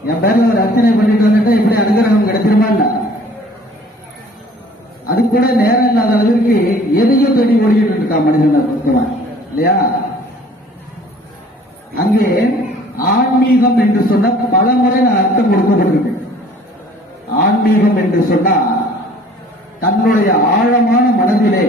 என் பேர்ல ஒரு அர்ச்சனை பண்ணிட்டு வந்துட்டா இப்படி அனுகிரகம் கிடைச்சிருமா இல்ல? அது கூட நேரம் இல்லாத அளவிற்கு எதையும் தேடி ஓடிக்கிட்டு இருக்கா மனிதன் இல்லையா? அங்கே ஆன்மீகம் என்று சொன்ன பல முறை நான் அர்த்தம் கொடுக்கப்பட்டிருக்கு. ஆன்மீகம் என்று சொன்னா தன்னுடைய ஆழமான மனதிலே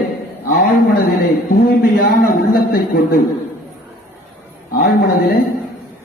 ஆழ்மனதிலே தூய்மையான உள்ளத்தை கொண்டு, ஆழ்மனதிலே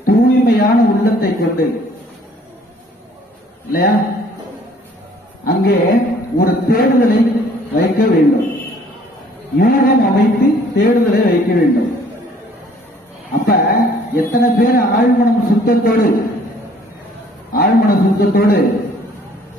தூய்மையான உள்ளத்தை கொண்டு, இல்லையா, அங்கே ஒரு தேடுதலை வைக்க வேண்டும். யூகம் அமைத்து தேடுதலை வைக்க வேண்டும். அப்ப எத்தனை பேர் ஆழ்மனம் சுத்தத்தோடு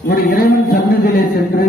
ஒரு இறைவன் சன்னதியிலே சென்று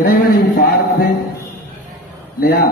இறைவனை பார்த்து, இல்லையா,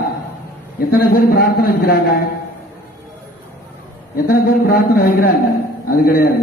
எத்தனை பேர் பிரார்த்தனை வைக்கிறாங்க? எத்தனை பேர் பிரார்த்தனை வைக்கிறாங்க? அது கிடையாது.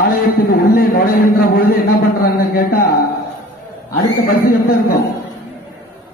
ஆலயத்துக்கு உள்ளே நுழைகின்ற பொழுது என்ன பண்றாங்கன்னு கேட்டா, அடுத்த பஸ் எப்ப இருக்கும்?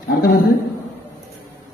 அடுத்த பஸ்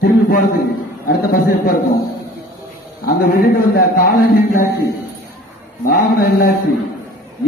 திரும்பி போறதுக்கு அடுத்த பஸ் எப்ப இருக்கும்? அங்க விட்டுட்டு வந்த காலனி இல்லாச்சு, வாகனம் இல்லாச்சு,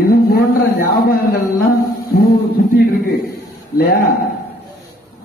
இது போன்ற ஞாபகங்கள் எல்லாம் சுத்திட்டு இருக்கு, இல்லையா?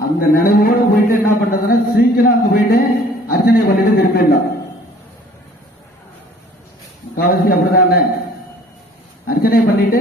அந்த நினைவோடு போயிட்டு என்ன பண்றதுன்னா, சீக்கிரம் அங்க போயிட்டு அர்ச்சனை பண்ணிட்டு திரும்பிடலாம். முக்காவாசி அப்படிதானே? அர்ச்சனை பண்ணிட்டு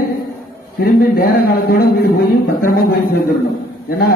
திரும்பி நேர காலத்தோட வீடு போய் பத்திரமா போய் சேர்ந்துடணும். ஏன்னா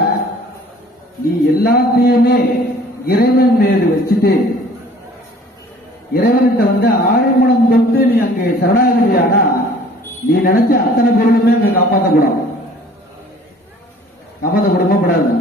நீ எல்லாத்தையுமே இறைவன் மீது வச்சுட்டு இறைவன்கிட்ட ஆழ்மனம் தொட்டு நீ அங்கே சரணாகதி ஆனா, நீ நினைச்ச அத்தனை பொருளுமே அங்க காப்பாற்றக்கூடாது. காப்பாற்றக்கூடாது,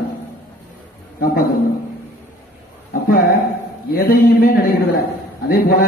காப்பாற்றக்கூடாது. அப்ப எதையுமே நினைக்கிறதுல. அதே போல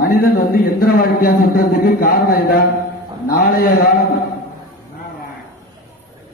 மனிதன் எந்திர வாழ்க்கையா சொல்றதுக்கு காரணம் இதான். நாளைய காலம்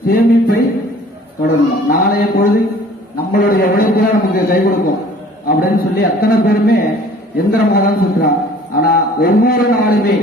சேமிப்பை தொடரணும். நாளைய பொழுது நம்மளுடைய உழைப்புல நமக்கு கை கொடுக்கும் அப்படின்னு சொல்லி அத்தனை பேருமே எந்திரமா தான் சுற்றுறான். ஆனா ஒவ்வொரு நாளுமே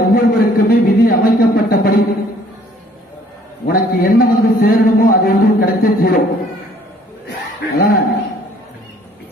ஒவ்வொருவருக்குமே விதி அமைக்கப்பட்டபடி உனக்கு என்ன சேரணுமோ அது கிடைச்ச தீரும். அதான்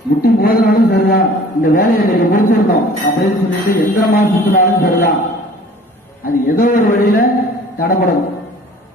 முட்டி மோதினாலும் சரிதான், இந்த வேலையை நீங்க முடிச்சிடணும் அப்படின்னு சொல்லிட்டு எந்திரமா சுற்றினாலும் சரிதான், அது ஏதோ ஒரு வழியில தடப்படும்.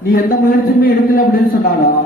நீ எந்த முயற்சியுமே எடுக்கல அப்படின்னு சொன்னாலும்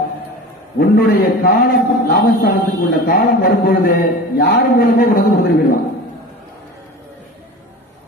உன்னுடைய காலம், லாபஸ்தானத்துக்கு உள்ள காலம் வரும்பொழுது யாரு மூலமோ உனக்கு உதவிடுவான்.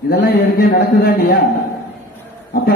இதெல்லாம் ஏற்கனவே நடக்குதா இல்லையா? அப்ப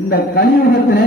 இந்த கலியுகத்திலே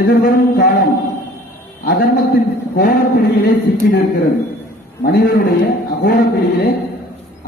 எதிர்வரும் காலம் அதர்மத்தின் கோரப்பிடியிலே சிக்கி நிற்கிறது. மனிதனுடைய அகோர பிடியிலே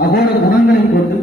அகோர குணங்களை கொண்டு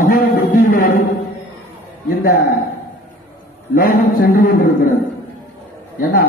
அகோர புத்திகளோடு இந்த லோகம் சென்று கொண்டிருக்கிறது. ஏன்னா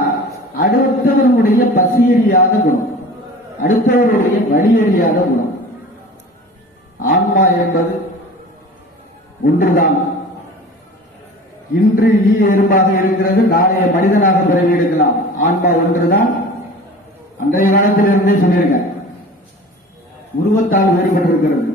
அடுத்தவர்களுடைய பசியறியாத குணம், அடுத்தவருடைய வழியறியாத குணம். ஆன்மா என்பது ஒன்றுதான். இன்று ஈ எறும்பாக இருக்கிறது, நாளைய மனிதனாக பிறவி எடுக்கலாம். ஆன்மா ஒன்றுதான். அன்றைய காலத்திலிருந்தே சொல்லியிருக்கேன், உருவத்தால் வேறுபட்டிருக்கிறது.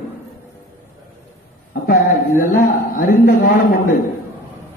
அப்ப இதெல்லாம் அறிந்த காலம் உண்டு,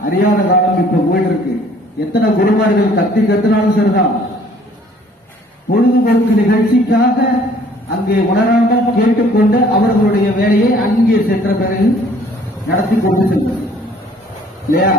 அறியாத காலம் இப்ப போயிட்டு இருக்கு. எத்தனை குருமார்கள் கத்தினாலும் சரிதான், பொழுதுபோக்கு நிகழ்ச்சிக்காக அங்கே உணராமல் கேட்டுக்கொண்டு அவர்களுடைய வேலையை அங்கே சென்ற பிறகு நடத்தி கொண்டு செல்வது இல்லையா?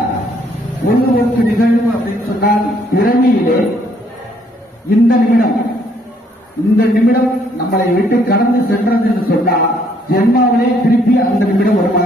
பொழுதுபோக்கு நிகழ்வு அப்படின்னு சொன்னால் பிறவியிலே இந்த நிமிடம் நம்மளை விட்டு கடந்து சென்றது என்று சொன்னால் ஜென்மாவிலே திருப்பி அந்த நிமிடம் வருமா?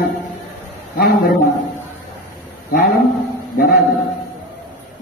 காலம் வருமா? காலம் வராது.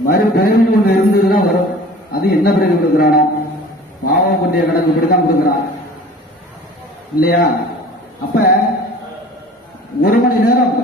மறுபிறவி ஒன்று இருந்ததுதான் வரும். அது என்ன பிறகு கொடுக்கிறானா? பாவம் கொண்டிய கணக்கு இப்படிதான் கொடுக்கிறான் இல்லையா? அப்ப ஒரு மணி நேரம்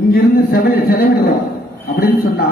இங்கிருந்து செலவிடுறோம் அப்படின்னு சொன்னா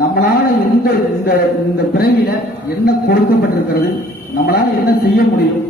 நம்மளால இந்த பிறவியில என்ன கொடுக்கப்பட்டிருக்கிறது, நம்மளால என்ன செய்ய முடியும்,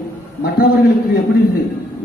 மற்றவர்களுக்கு எப்படி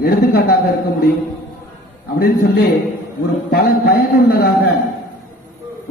எடுத்துக்காட்டாக இருக்க முடியும் அப்படின்னு சொல்லி ஒரு பல பயனுள்ளதாக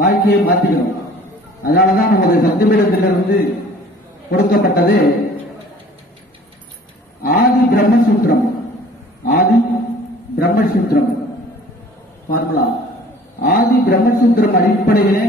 வாழ்க்கையை மாற்றிக்கிறோம். அதனாலதான் நமது சத்தியபீடத்திலிருந்து கொடுக்கப்பட்டது ஆதி பிரம்மசூத்திரம். ஆதி பிரம்மசூத்திரம் பார்முலா. ஆதி பிரம்மசூத்திரம் அடிப்படையிலே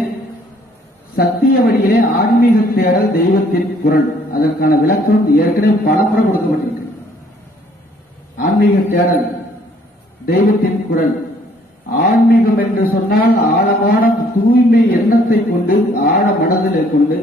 சத்திய வழியிலே ஆன்மீக தேடல் தெய்வத்தின் குரல். அதற்கான விளக்கம் ஏற்கனவே பலமுறை கொடுக்கப்பட்டிருக்கு. ஆன்மீக தேடல் தெய்வத்தின் குரல். ஆன்மீகம் என்று சொன்னால் ஆழமான தூய்மை எண்ணத்தை கொண்டு, ஆழ மனதிலே கொண்டு,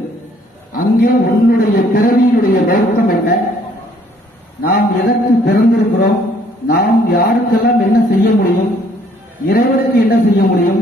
அங்கே உன்னுடைய பிறவியினுடைய நோக்கம் என்ன, நாம் எதற்கு பிறந்திருக்கிறோம், நாம் யாருக்கெல்லாம் என்ன செய்ய முடியும், இறைவனுக்கு என்ன செய்ய முடியும்,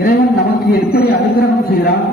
இறைவன் நமக்கு எப்படி அனுகிரகம் செய்கிறான்,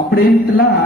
அப்படின்ட்டுலாம்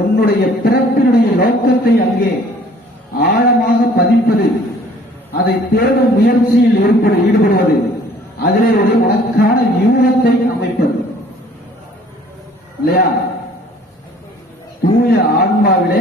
உன்னுடைய பிறப்பினுடைய நோக்கத்தை அங்கே ஆழமாக பதிப்பது, அதை தேடும் முயற்சியில் ஈடுபடுவது, அதிலே ஒரு உனக்கான யூகத்தை அமைப்பது இல்லையா? தூய ஆன்மாவிலே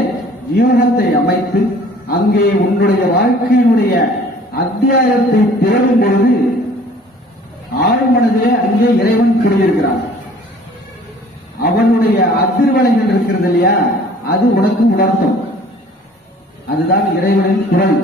யூகத்தை அமைத்து அங்கே உன்னுடைய வாழ்க்கையினுடைய அத்தியாயத்தை தேடும் பொழுது ஆழ்மனதிலே அங்கே இறைவன் குடியிருக்கிறான். அவனுடைய அதிர்வலைகள் இருக்கிறது இல்லையா, அது உனக்கு உணர்த்தும். அதுதான் இறைவனின் குரல்,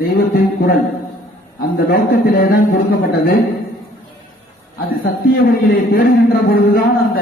தெய்வத்தின் குரல். அந்த நோக்கத்திலே தான் கொடுக்கப்பட்டது. அது சத்திய வழியிலே தேடுகின்ற பொழுதுதான் அந்த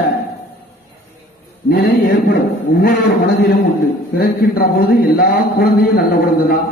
நிலை ஏற்படும். ஒவ்வொரு மனதிலும் உண்டு. பிறக்கின்ற பொழுது எல்லா குழந்தையும் நல்ல குழந்தைதான்.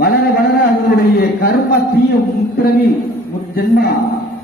வளர வளர அதனுடைய கர்ம தீய முற்பிறவி முற்ஜென்மா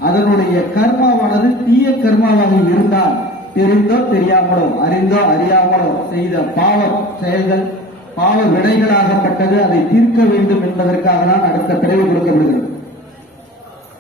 அதனுடைய கர்மாவானது தீய கர்மாவாக இருந்தால், தெரிந்தோ தெரியாமலோ அறிந்தோ அறியாமலோ செய்த பாவ செயல்கள் பாவ வினைகளாகப்பட்டது, அதை தீர்க்க வேண்டும் என்பதற்காக தான் அடுத்த பிறவி கொடுக்கப்படுகிறது.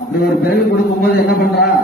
அப்படி ஒரு பிறவி கொடுக்கும்போது என்ன பண்றான்,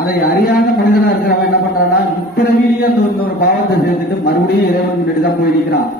அதை அறியாத மனிதனா இருக்கிறவன் என்ன பண்றான்னா, இப்பிறவிலேயே அந்த இன்னொரு பாவத்தை சேர்த்துட்டு மறுபடியும் இறைவன் முன்னாடி தான் போய் நிற்கிறான்.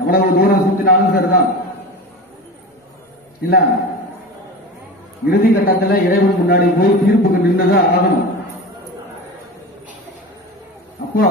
எவ்வளவு தூரம் சுத்தினாலும் சரிதான் இல்ல, இறுதி கட்டத்தில் இறைவன் முன்னாடி போய் தீர்ப்புக்கு நின்றுதான் ஆகணும். அப்போ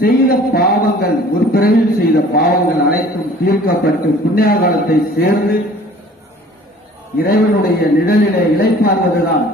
செய்த பாவங்கள், ஒரு பிறவில் செய்த பாவங்கள் அனைத்தும் தீர்க்கப்பட்டு புண்ணிய காலத்தை சேர்ந்து இறைவனுடைய நிழலிலே இளைப்பார்வதுதான்.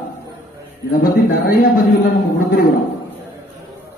இதை பத்தி நிறைய பதிவுகள் நம்ம கொடுத்துருக்கிறோம்.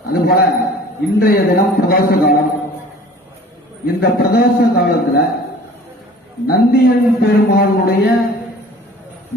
அதுபோல இன்றைய தினம் பிரதோஷ காலம். இந்த பிரதோஷ காலத்துல நந்தியன் பெருமாளுடைய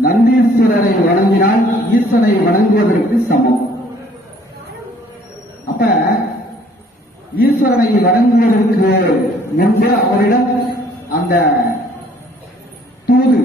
நந்தீஸ்வரரை வணங்கினால் ஈசனை வணங்குவதற்கு சமம். அப்ப ஈஸ்வரனை வணங்குவதற்கு முன்பு அவரிடம் அந்த தூது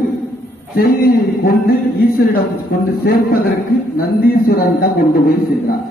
செய்தியை கொண்டு ஈஸ்வரிடம் கொண்டு சேர்ப்பதற்கு நந்தீஸ்வரன் தான் கொண்டு போய் சேர்க்கிறார்.